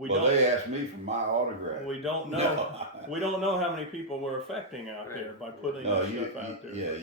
they asked me for my autograph. We don't know. We don't know how many people we're affecting out there by putting this stuff out there. Yeah,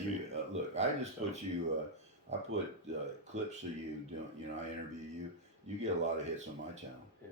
look, I just put you. I put clips of you doing. I interview you. You get a lot of hits on my channel. Yeah.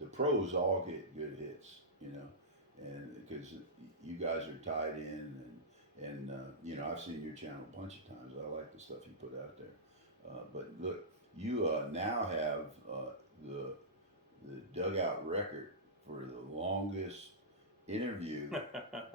The pros all get good hits. And because you guys are tied in, and I've seen your channel a bunch of times. I like the stuff you put out there. But look, you now have the Dugout record for the longest interview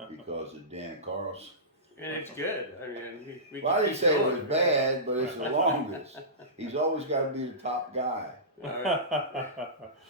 because of Dan Carlson. And it's good. I mean, I didn't say it was bad, but it's the longest. He's always got to be the top guy. All right.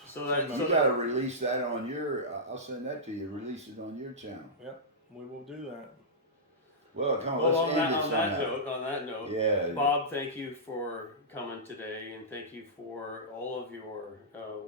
So you got to release that on your. I'll send that to you. Release it on your channel. Yep, we will do that. Well, come on. Let's end this on that note, yeah. Bob, thank you for coming today, and thank you for all of your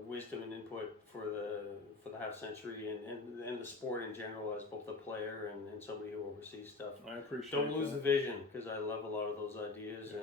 wisdom and input for the half century and the sport in general, as both a player and somebody who oversees stuff. I appreciate. Don't lose the vision, because I love a lot of those ideas,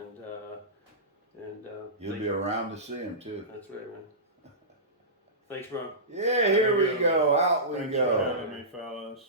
and you'll be around to see them too. That's right, man. Thanks, bro. Yeah, here we go. Out we Thanks go. for having me, fellas.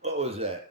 What was that?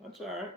That's all right.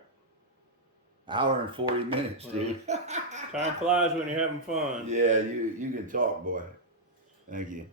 Hour and 40 minutes, dude. Time flies when you're having fun. Yeah, you can talk, boy. Thank you.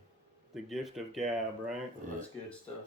The gift of gab, right? Well, that's good stuff.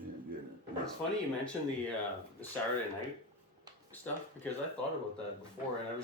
Yeah, good. It's funny you mentioned the Saturday night stuff because I thought about that before, and I'm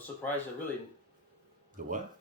surprised that really The what?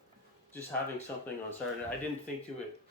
just having something on Saturday. I didn't think about it.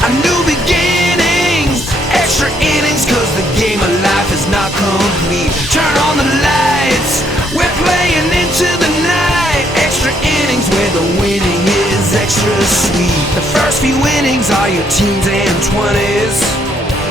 A new beginnings, extra innings, cause the game of life is not complete. Turn on the lights, we're playing into the night. Extra innings where the winning is extra sweet. The first few innings are your teens and 20s.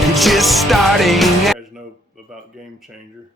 You're just starting. You guys know about Game Changer.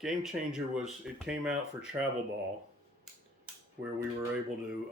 Game Changer it came out for Travel Ball, where we were able to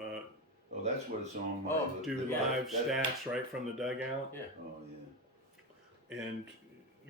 Oh, that's what it's on. do live stats right from the dugout. Yeah. Oh, yeah. And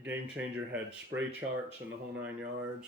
Game Changer had spray charts and the whole 9 yards.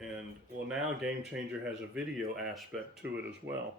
And well, now Game Changer has a video aspect to it as well.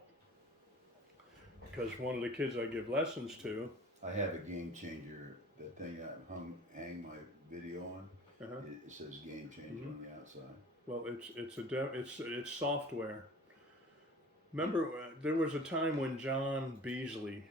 Because one of the kids I give lessons to, I have a Game Changer. That thing I hang my video on. It says Game Changer on the outside. well, it's software. Remember, there was a time when John Beasley,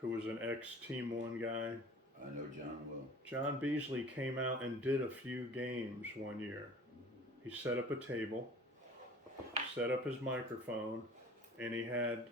who was an ex-Team One guy, I know John well. John Beasley came out and did a few games one year. He set up a table, set up his microphone, and he had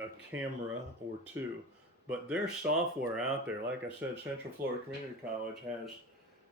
a camera or two. But there's software out there. Like I said, Central Florida Community College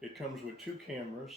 it comes with 2 cameras.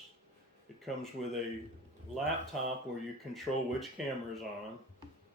It comes with a laptop where you control which camera is on,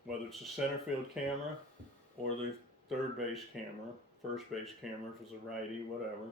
whether it's a center field camera or the third base camera, first base camera if it's a righty, whatever.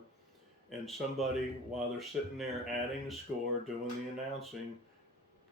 And somebody, while they're sitting there adding the score, doing the announcing,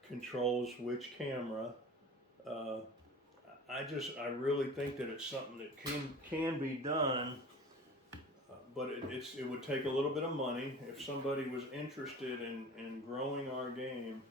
controls which camera. I really think that it's something that can be done, but it would take a little bit of money. If somebody was interested in growing our game,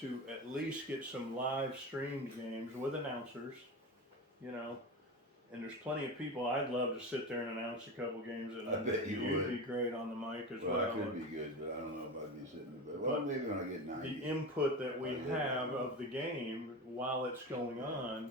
to at least get some live streamed games with announcers, and there's plenty of people. I'd love to sit there and announce a couple games, and I bet you you'd would. be great on the mic as well. Well, I could be good, but I don't know if I'd be sitting there. Well, But maybe when I get 90. The input that we have of the game while it's going on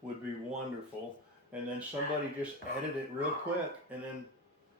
would be wonderful. And then somebody just edit it real quick and then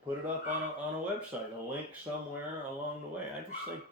put it up on a website, a link somewhere along the way. I just think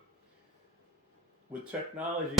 with technology,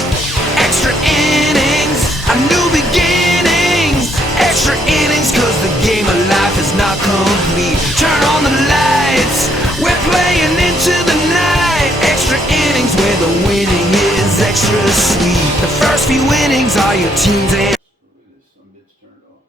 Extra innings, a new beginnings. Extra innings, cause the game of life is not complete. Turn on the lights, we're playing into the night. Extra innings where the winning is extra sweet. The first few innings are your teens and Look at this, some bit's turned off.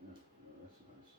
Yeah, that's nice.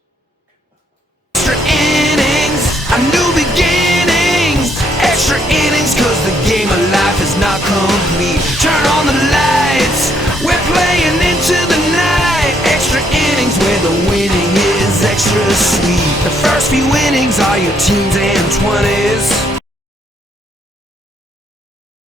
extra innings, a new beginnings. Extra innings, cause the game of life is not complete. Turn on the lights, we're playing into the night. Extra innings where the winning is extra sweet. The first few innings are your teens and 20s.